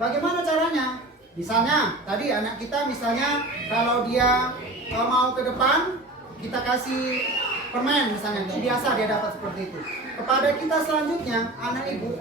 Bagaimana caranya? Misalnya tadi anak kita misalnya kalau dia mau ke depan kita kasih permen misalnya, itu biasa dia dapat seperti itu. Kepada kita selanjutnya anak ibu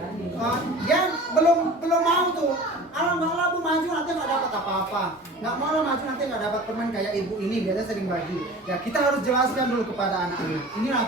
dia belum mau tuh, alah bu maju nanti nggak dapat apa-apa, nggak mau lah maju nanti nggak dapat permen kayak ibu ini biasanya sering bagi. Ya kita harus jelaskan dulu kepada anak-anak. Inilah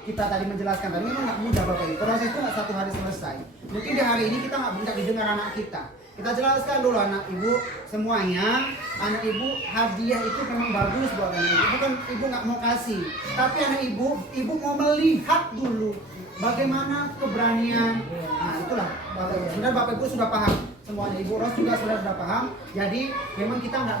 kita tadi menjelaskan tadi memang nggak mudah Bapak Ibu. Proses itu nggak satu hari selesai. Mungkin di hari ini kita nggak didengar anak kita. Kita jelaskan dulu anak ibu semuanya. Anak ibu hadiah itu memang bagus buat anak ibu. Bukan ibu nggak mau kasih, tapi anak ibu mau melihat dulu bagaimana keberanian. Nah itulah Bapak Ibu. Sebenarnya Bapak Ibu sudah paham semuanya. Ibu Ros juga sudah paham. Jadi memang kita nggak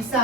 bisa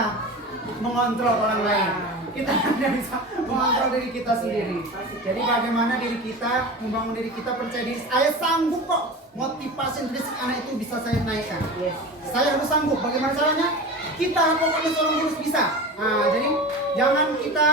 mengontrol orang lain. Kita hanya bisa mengontrol diri kita sendiri. Jadi bagaimana diri kita membangun diri kita percaya diri. Saya sanggup kok, motivasi intrinsik anak itu bisa saya naikkan. Saya harus sanggup. Bagaimana caranya? Kita pokoknya seorang guru bisa. Nah, jadi jangan kita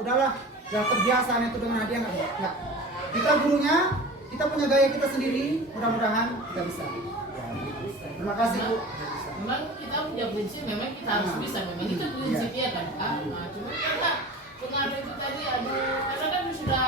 udahlah terbiasa anak itu dengan hadiah nggak. Kita gurunya, kita punya gaya kita sendiri. Mudah-mudahan kita bisa. Terima kasih Bu. Memang kita punya prinsip, memang kita harus bisa, memang itu prinsipnya kan Kak. Nah, cuma karena pengaruh itu tadi karena kan sudah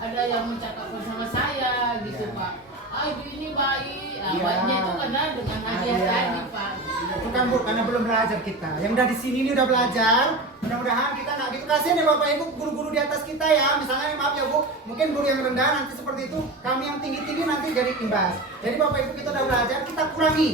ada yang mencakapkan sama saya gitu Pak. Ibu ini baik, baiknya itu karena dengan hadiah tadi Pak. Itu kan Bu, karena belum belajar kita. Yang udah di sini ini udah belajar. Mudah-mudahan kita nggak gitu. Kasihan ya Bapak Ibu, guru-guru di atas kita ya. Misalnya maaf ya Bu, mungkin guru yang rendah nanti seperti itu, kami yang tinggi-tinggi nanti jadi imbas. Jadi Bapak Ibu kita udah belajar, kita kurangi.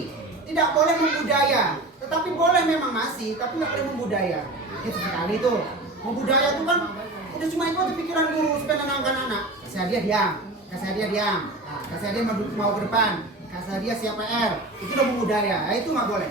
Tidak boleh membudaya, tetapi boleh memang masih, tapi nggak boleh membudaya. Itu sekali tuh. Membudaya itu kan udah cuma itu aja pikiran guru supaya menenangkan anak. Kasih hadiah diam, kasih hadiah diam, nah, kasih hadiah mau ke depan, kasih hadiah siap PR. Itu udah membudaya, nah, itu nggak boleh.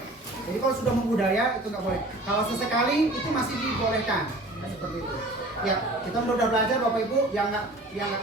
Jadi kalau sudah membudaya itu nggak boleh. Kalau sesekali itu masih dibolehkan, nah, seperti itu. Ya kita udah belajar Bapak Ibu yang nggak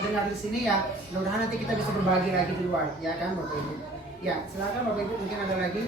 dengar di sini ya. Mudah-mudahan nanti kita bisa berbagi lagi di luar, ya kan Bapak Ibu. Ya, silakan Bapak Ibu, mungkin ada lagi.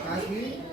Kasih.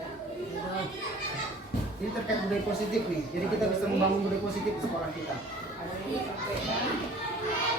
Ini terkait budaya positif nih. Jadi kita bisa membangun budaya positif di sekolah kita. Ada yang disampaikan.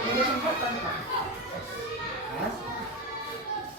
Ini kesempatan Pak. Mas,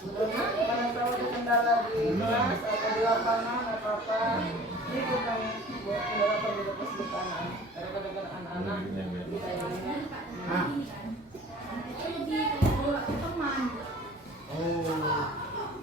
Benar, mana tahu ada kendala di kelas atau di lapangan atau apa. Ini kita buat kendala berbeda kesulitan daripada dengan anak-anak kita ini. nah.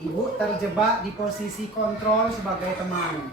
Ibu terjebak di posisi kontrol sebagai teman.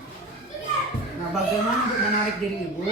Nah, bagaimana Bu menarik diri Ibu?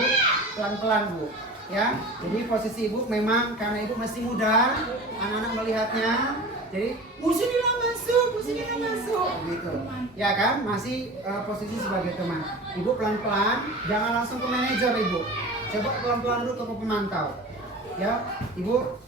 Pelan-pelan Bu. Ya, jadi posisi Ibu memang karena Ibu masih muda, anak-anak melihatnya, jadi sinilah masuk, gitu. Ya kan, masih posisi sebagai teman. Ibu pelan-pelan, jangan langsung ke manajer Ibu. Coba pelan-pelan dulu ke pemantau. Ya, Ibu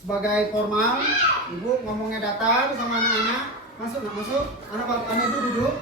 sebagai formal, Ibu ngomongnya datar sama anak-anak. Masuk. Anak Ibu duduk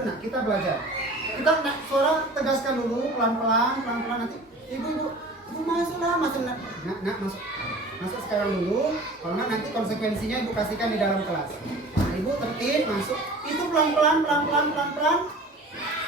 nak, kita belajar. Kita suara tegaskan dulu pelan-pelan nanti ibu masuk nak, masuk sekarang dulu. Kalau nggak nanti konsekuensinya Ibu kasihkan di dalam kelas. Nah, Ibu tertib masuk, itu pelan-pelan,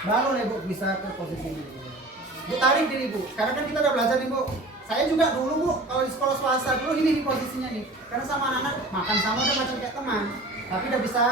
baru Ibu bisa ke posisinya. Bu tarik diri Ibu. Sekarang kan kita udah belajar nih Bu. Saya juga dulu Bu, kalau di sekolah swasta dulu ini di posisinya nih. Karena sama anak-anak makan sama udah macam kayak teman. Tapi udah bisa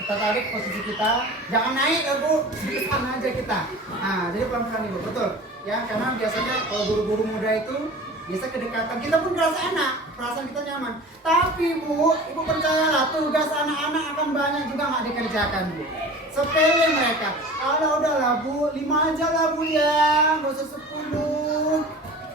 kita tarik posisi kita, jangan naik ya Bu, di sana aja kita. Nah, jadi pelan-pelan Ibu, betul. Ya, karena biasanya kalau guru-guru muda itu biasa kedekatan kita pun merasa enak, perasaan kita nyaman. Tapi Bu, Ibu percayalah tugas anak-anak akan banyak juga nggak dikerjakan Bu. Sepele mereka. Alah udahlah Bu, 5 aja lah Bu ya, nggak usah 10.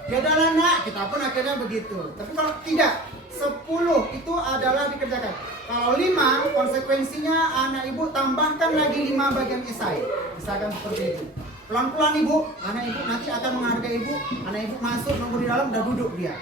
Ya udahlah nak, kita pun akhirnya begitu. Tapi kalau tidak, 10 itu adalah dikerjakan. Kalau 5, konsekuensinya anak ibu tambahkan lagi 5 bagian esai. Misalkan seperti itu. Pelan-pelan ibu, anak ibu nanti akan menghargai ibu. Anak ibu masuk, nunggu di dalam, udah duduk dia.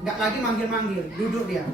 Nggak lagi manggil-manggil, duduk dia.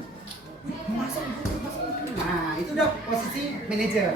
Masuk, masuk. Nah, itu udah posisi manajer.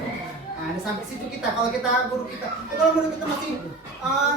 Nah, sampai situ kita. Kalau kita guru kita, kalau guru kita masih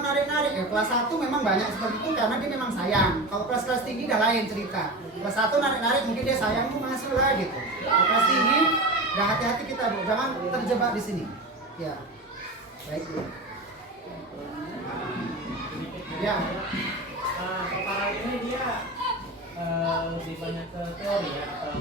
narik-narik ya. Kelas 1 memang banyak seperti itu karena dia memang sayang. Kalau kelas-kelas tinggi udah lain cerita. Kelas 1 narik-narik mungkin dia sayang tuh masuk lah gitu. Kalau kelas tinggi udah hati-hati kita Bu, jangan terjebak di sini. Ya. Baik Bu. Ya. Kepala ini dia lebih banyak ke teori ya atau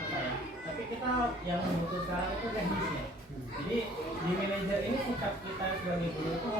apa ya? Tapi kita yang membutuhkan itu teknisnya. Jadi di manajer ini sikap kita sebagai guru itu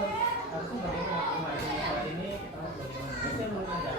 harusnya bagaimana kemarin masalah ini kita harus bagaimana. Itu belum ada.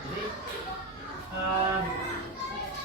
Jadi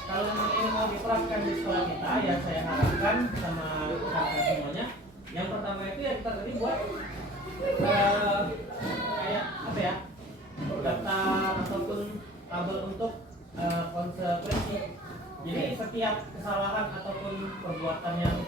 kalau memang ini mau diterapkan di sekolah kita, ya saya harapkan sama kakak semuanya. Yang pertama itu ya kita tadi buat kayak apa ya, daftar ataupun tabel untuk konsekuensi. Jadi setiap kesalahan ataupun perbuatan yang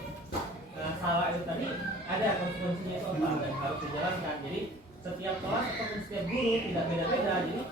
salah itu tadi ada konsekuensinya itu apa dan harus dijalankan. Jadi setiap kelas ataupun setiap guru tidak beda-beda. Jadi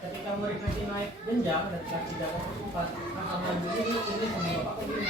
ketika murid nanti naik jenjang dari kelas 3 ke 4, sama guru ini sama bapak ini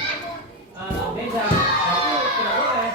beda. Tapi tidak boleh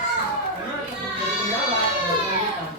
karena jadi kendala kelanjutan.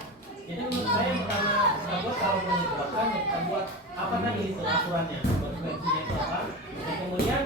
Jadi menurut saya yang pertama kita buat kalau mau diterapkan ya kita buat apa tadi itu aturannya, konsekuensinya itu apa. Dan kemudian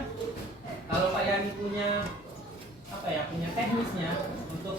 kalau Pak Yani punya apa ya, punya teknisnya untuk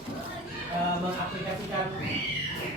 mengaplikasikan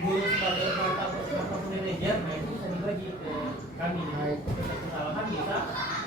guru sebagai ataupun manajer, nah itu bisa dibagi ke kami. Setiap kesalahan bisa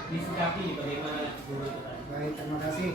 disikapi bagaimana guru itu tadi. Baik, terima kasih.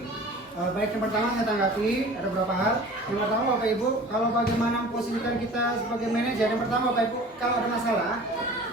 Baik, yang pertama saya tanggapi ada beberapa hal. Yang pertama Bapak Ibu, kalau bagaimana memposisikan kita sebagai manajer, yang pertama Bapak Ibu, kalau ada masalah,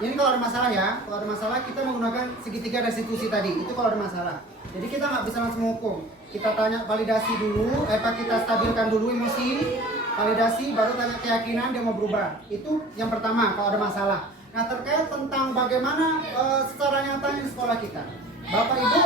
ini kalau ada masalah ya, kalau ada masalah kita menggunakan segitiga restitusi tadi, itu kalau ada masalah. Jadi kita nggak bisa langsung hukum. Kita tanya validasi dulu, kita stabilkan dulu emosi, validasi, baru tanya keyakinan dia mau berubah. Itu yang pertama kalau ada masalah. Nah, terkait tentang bagaimana secara nyatanya di sekolah kita, Bapak Ibu,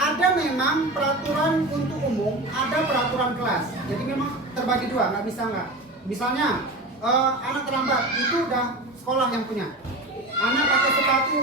ada memang peraturan untuk umum, ada peraturan kelas. Jadi memang terbagi dua, nggak bisa nggak. Misalnya anak terlambat, itu udah sekolah yang punya. Anak pakai sepatu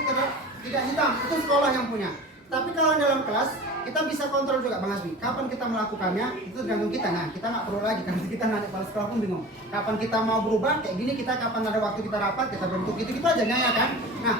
tidak hitam, itu sekolah yang punya. Tapi kalau dalam kelas, kita bisa kontrol juga Bang Hasbi. Kapan kita melakukannya, itu tergantung kita. Nah, kita nggak perlu lagi, karena kita nanti kepala sekolah pun bingung. Kapan kita mau berubah, kayak gini kita, kapan ada waktu kita rapat, kita bentuk, gitu-gitu aja ya kan. Nah,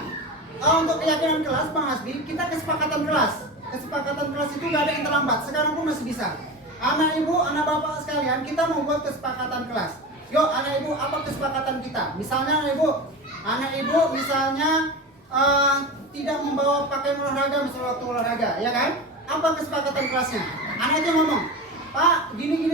untuk keyakinan kelas Bang Hasbi, kita kesepakatan kelas. Kesepakatan kelas itu nggak ada yang terlambat, sekarang pun masih bisa. Anak ibu, anak bapak sekalian, kita mau buat kesepakatan kelas. Yuk anak ibu, apa kesepakatan kita? Misalnya anak ibu misalnya tidak membawa pakaian olahraga misalnya waktu olahraga, ya kan? Apa kesepakatan kelasnya? Anak itu ngomong, Pak, gini.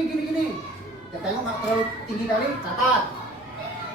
Ya tengok nggak terlalu tinggi kali, catat.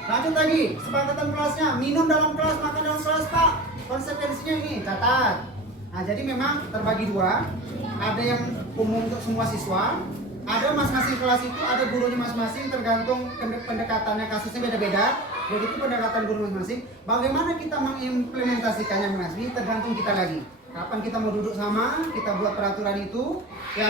Lanjut lagi, kesepakatan kelasnya, minum dalam kelas, makan dalam kelas, Pak. Konsekuensinya ini, catat. Nah, jadi memang terbagi dua, ada yang umum untuk semua siswa, ada masing-masing kelas itu ada gurunya masing-masing, tergantung pendekatannya, kasusnya beda-beda. Jadi itu pendekatan guru masing-masing. Bagaimana kita mengimplementasikannya Mas Bi, tergantung kita lagi. Kapan kita mau duduk sama, kita buat peraturan itu, ya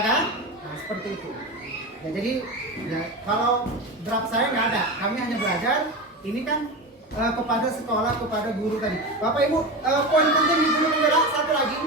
kan? Nah, seperti itu. Ya, jadi ya, kalau draft saya nggak ada, kami hanya belajar. Ini kan kepada sekolah, kepada guru tadi. Bapak Ibu, poin penting di guru adalah satu lagi,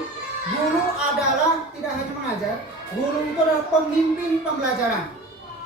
guru adalah tidak hanya mengajar, guru itu adalah pemimpin pembelajaran.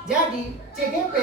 Jadi CGP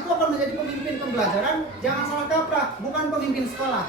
itu akan menjadi pemimpin pembelajaran, jangan salah kaprah, bukan pemimpin sekolah.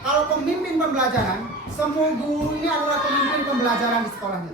Kalau pemimpin pembelajaran, semua guru ini adalah pemimpin pembelajaran di sekolahnya.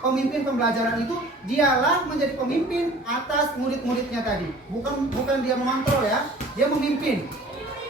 Pemimpin pembelajaran itu dialah menjadi pemimpin atas murid-muridnya tadi. Bukan dia mengontrol ya, dia memimpin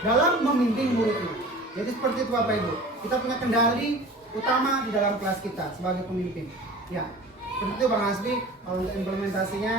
dalam membimbing muridnya. Jadi seperti itu Bapak Ibu. Kita punya kendali utama di dalam kelas kita sebagai pemimpin. Ya, seperti itu Bang Hasbi. Kalau untuk implementasinya,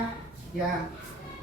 ya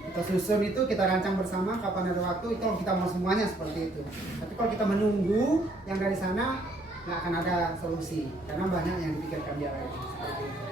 Kita susun itu, kita rancang bersama kapan ada waktu itu kita mau semuanya seperti itu. Tapi kalau kita menunggu yang dari sana nggak akan ada solusi karena banyak yang dipikirkan dia lagi seperti itu.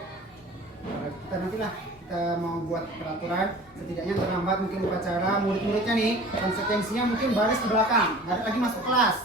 Kita nantilah kita mau buat peraturan setidaknya terlambat mungkin upacara murid-muridnya nih konsekuensinya mungkin baris ke belakang, nggak ada lagi masuk kelas,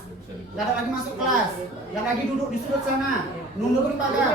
nggak ada lagi masuk kelas, nggak lagi duduk di sudut sana, nunggu di pagar.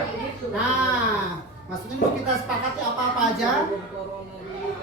Nah, maksudnya mau kita sepakati apa-apa aja.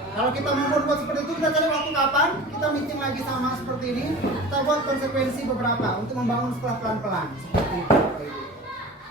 Kalau kita mau buat seperti itu, kita cari waktu kapan, kita meeting lagi sama seperti ini, kita buat konsekuensi beberapa untuk membangun sekolah pelan-pelan seperti itu. Bapak Ibu.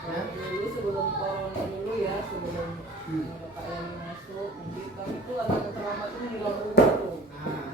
Ya. Dulu sebelum corona dulu ya, sebelum Bapak yang masuk, kita itu anak terlambat itu di dalam rumah tuh. Nah,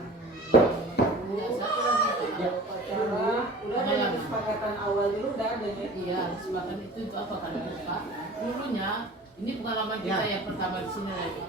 Ya, satu lagi Ya, upacara, udah ada kesepakatan awal dulu udah ada ya. Iya, kesempatan itu apa kan Pak? Dulunya ini pengalaman kita Ya. yang pertama di sini lagi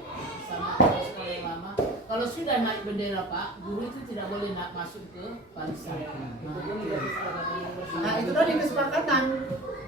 sama sekolah yang lama. Kalau sudah naik bendera Pak, guru itu tidak boleh nak masuk ke barisan. Itu pun udah kesepakatan yang bersama. nah itu tadi kesepakatan.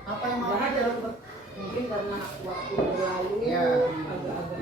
Apa yang mau Nggak kita ada, mungkin karena waktu berlalu Ya. agak-agak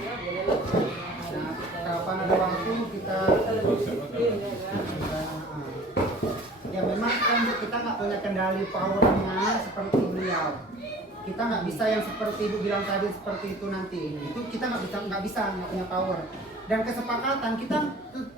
ya boleh lah. Nah, kapan ada waktu kita Kita lebih disiplin ya kan. ya memang kan kita nggak punya kendali powernya seperti beliau. Kita nggak bisa yang seperti ibu bilang tadi seperti itu nanti. Itu kita nggak punya power. Dan kesepakatan kita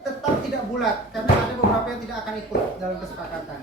tetap tidak bulat karena ada beberapa yang tidak akan ikut dalam kesepakatan.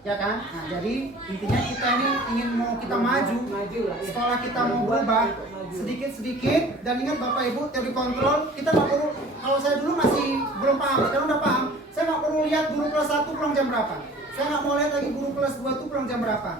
Ya kan? Nah, jadi intinya kita ini ingin mau kita maju, Maju lah ya. sekolah kita mau berubah sedikit-sedikit dan ingat Bapak Ibu teori kontrol kita nggak perlu, kalau saya dulu masih belum paham, sekarang udah paham, saya nggak perlu lihat guru kelas 1 pulang jam berapa, saya nggak mau lihat lagi guru kelas 2 itu pulang jam berapa.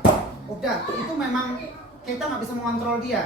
Udah, itu memang kita nggak bisa mengontrol dia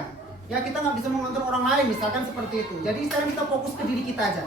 ya, kita nggak bisa mengontrol orang lain misalkan seperti itu. Jadi sekarang kita fokus ke diri kita aja,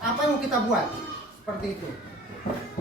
apa yang mau kita buat seperti itu.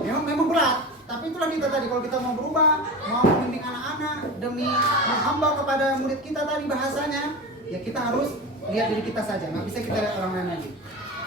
Memang berat, tapi itulah kita tadi, kalau kita mau berubah, mau membimbing anak-anak demi menghamba kepada murid kita tadi bahasanya, ya kita harus lihat diri kita saja, nggak bisa kita lihat orang lain lagi.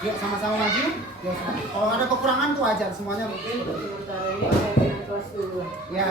Yuk sama-sama maju. Yuk, kalau ada kekurangan tuh wajar semuanya. Mungkin sementara ini pimpinan kelas dulu. Ya,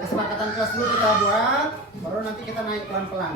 kesepakatan kelas dulu kita buat, baru nanti kita naik pelan-pelan.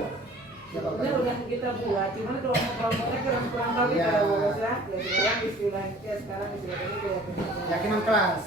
Ya Bapak. Sebenarnya udah kita buat, cuman kalau mau kelompoknya kurang kali Iya. kalau bolos ya. Ya sekarang istilahnya sekarang istilahnya keyakinan. Keyakinan kelas.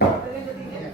Yang ketiga. Ya.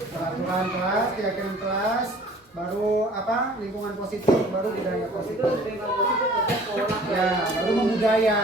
Peraturan kelas, keyakinan kelas, baru apa? Lingkungan positif, baru budaya Itu positif. dengan positif ke sekolah. Ya, baru membudaya.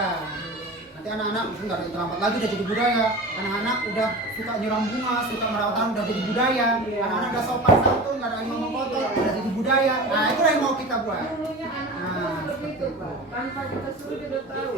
Nanti anak-anak mungkin nggak ada terlambat lagi udah jadi budaya. Anak-anak udah suka nyiram bunga, suka merawat tanaman udah jadi budaya. Iya. Anak-anak udah sopan santun, nggak ada yang ngomong kotor, udah jadi budaya. Nah, itu yang mau kita buat. Dulunya anak-anak seperti itu Pak, tanpa kita suruh dia udah tahu.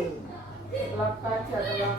Lap kaca dalam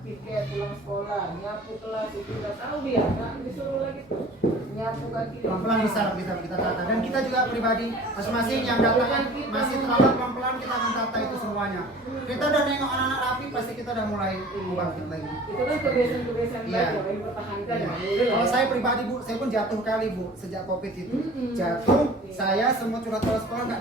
piket pulang sekolah, nyapu kelas itu udah tahu dia, nggak disuruh lagi tuh nyapu kaki. Pelan-pelan bisa kita tata. Dan kita juga pribadi masing-masing yang datang masih terlambat, pelan-pelan kita akan tata itu semuanya. Kita udah nengok anak-anak rapi, pasti kita udah mulai bangkit lagi. Itu kan kebiasaan-kebiasaan Iya. baik yang dipertahankan. Iya. Ya. Udah Kalau lah. saya pribadi Bu, saya pun jatuh kali Bu sejak Covid itu. Jatuh, saya semua curhat ke sekolah nggak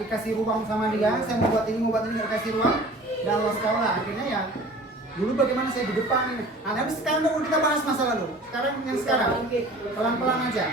dikasih ruang sama dia. Saya mau buat ini nggak dikasih ruang. Dan luar sekolah akhirnya ya dulu bagaimana saya di depan ini. Nah, tapi sekarang udah kita bahas masa lalu. Sekarang yang sekarang pelan-pelan aja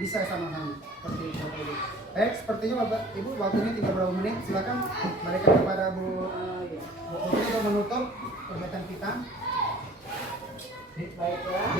bisa sama-sama. Seperti itu. Baik, sepertinya Bapak Ibu waktunya tinggal berapa menit. Silakan mereka kepada Bu. Bu Putri untuk menutup kegiatan kita. Baiklah,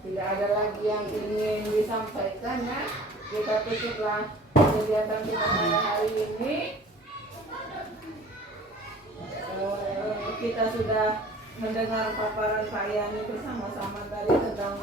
tidak ada lagi yang ingin disampaikan ya. Kita tutuplah kegiatan kita pada hari ini. Kita sudah mendengar paparan Pak Yani bersama-sama tadi tentang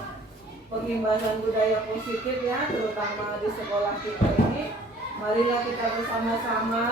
pengimbasan budaya positif ya, terutama di sekolah kita ini. Marilah kita bersama-sama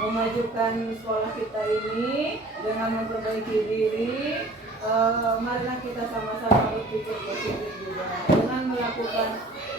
memajukan sekolah kita ini dengan memperbaiki diri. Marilah kita sama-sama berpikir positif juga dengan melakukan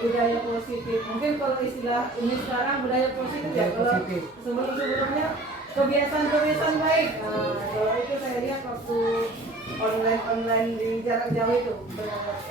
budaya positif. Mungkin kalau istilah ini sekarang budaya positif ya, kalau sebelum-sebelumnya kebiasaan-kebiasaan baik. Nah, kalau itu saya lihat waktu online di jarak jauh itu,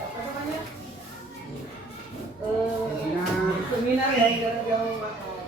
apa namanya? Seminar ya jarak jauh,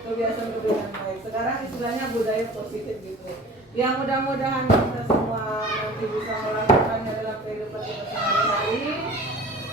kebiasaan-kebiasaan baik. Sekarang istilahnya budaya positif gitu. Yang mudah-mudahan kita semua nanti bisa melakukannya dalam kehidupan kita sehari-hari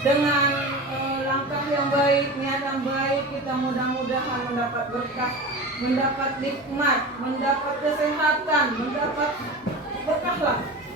dengan langkah yang baik, niat yang baik. Kita mudah-mudahan mendapat berkah, mendapat nikmat, mendapat kesehatan, mendapat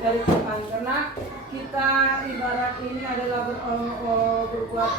dari Tuhan, karena kita ibarat ini adalah berbuat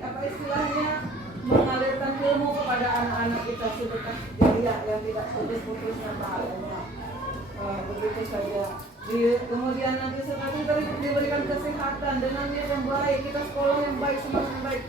apa istilahnya, mengalirkan ilmu kepada anak-anak kita sedekah jariah yang tidak putus-putusnya pahalanya. Begitu saja. Kemudian nanti setelah kita diberikan kesehatan dengan niat yang baik, kita sekolah yang baik, semangat yang baik,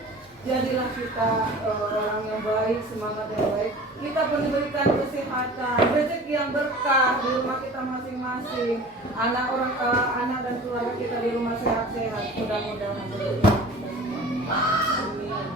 jadilah kita orang yang baik, semangat yang baik. Kita pun diberikan kesehatan, rezeki yang berkah di rumah kita masing-masing. Anak dan keluarga kita di rumah sehat-sehat. Mudah-mudahan begitu. Amin.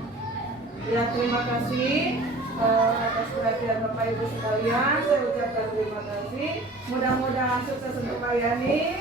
Ya, terima kasih atas perhatian Bapak Ibu sekalian. Saya ucapkan terima kasih. Mudah-mudahan sukses untuk Pak Yani.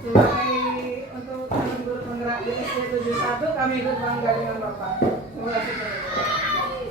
Sebagai untuk calon guru penggerak di SD 71, kami ikut bangga dengan Bapak. Terima kasih.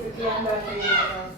Sekian dan terima kasih.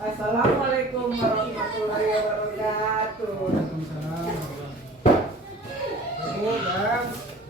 Assalamualaikum warahmatullahi wabarakatuh.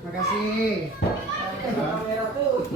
Terima kasih. Kamera tuh.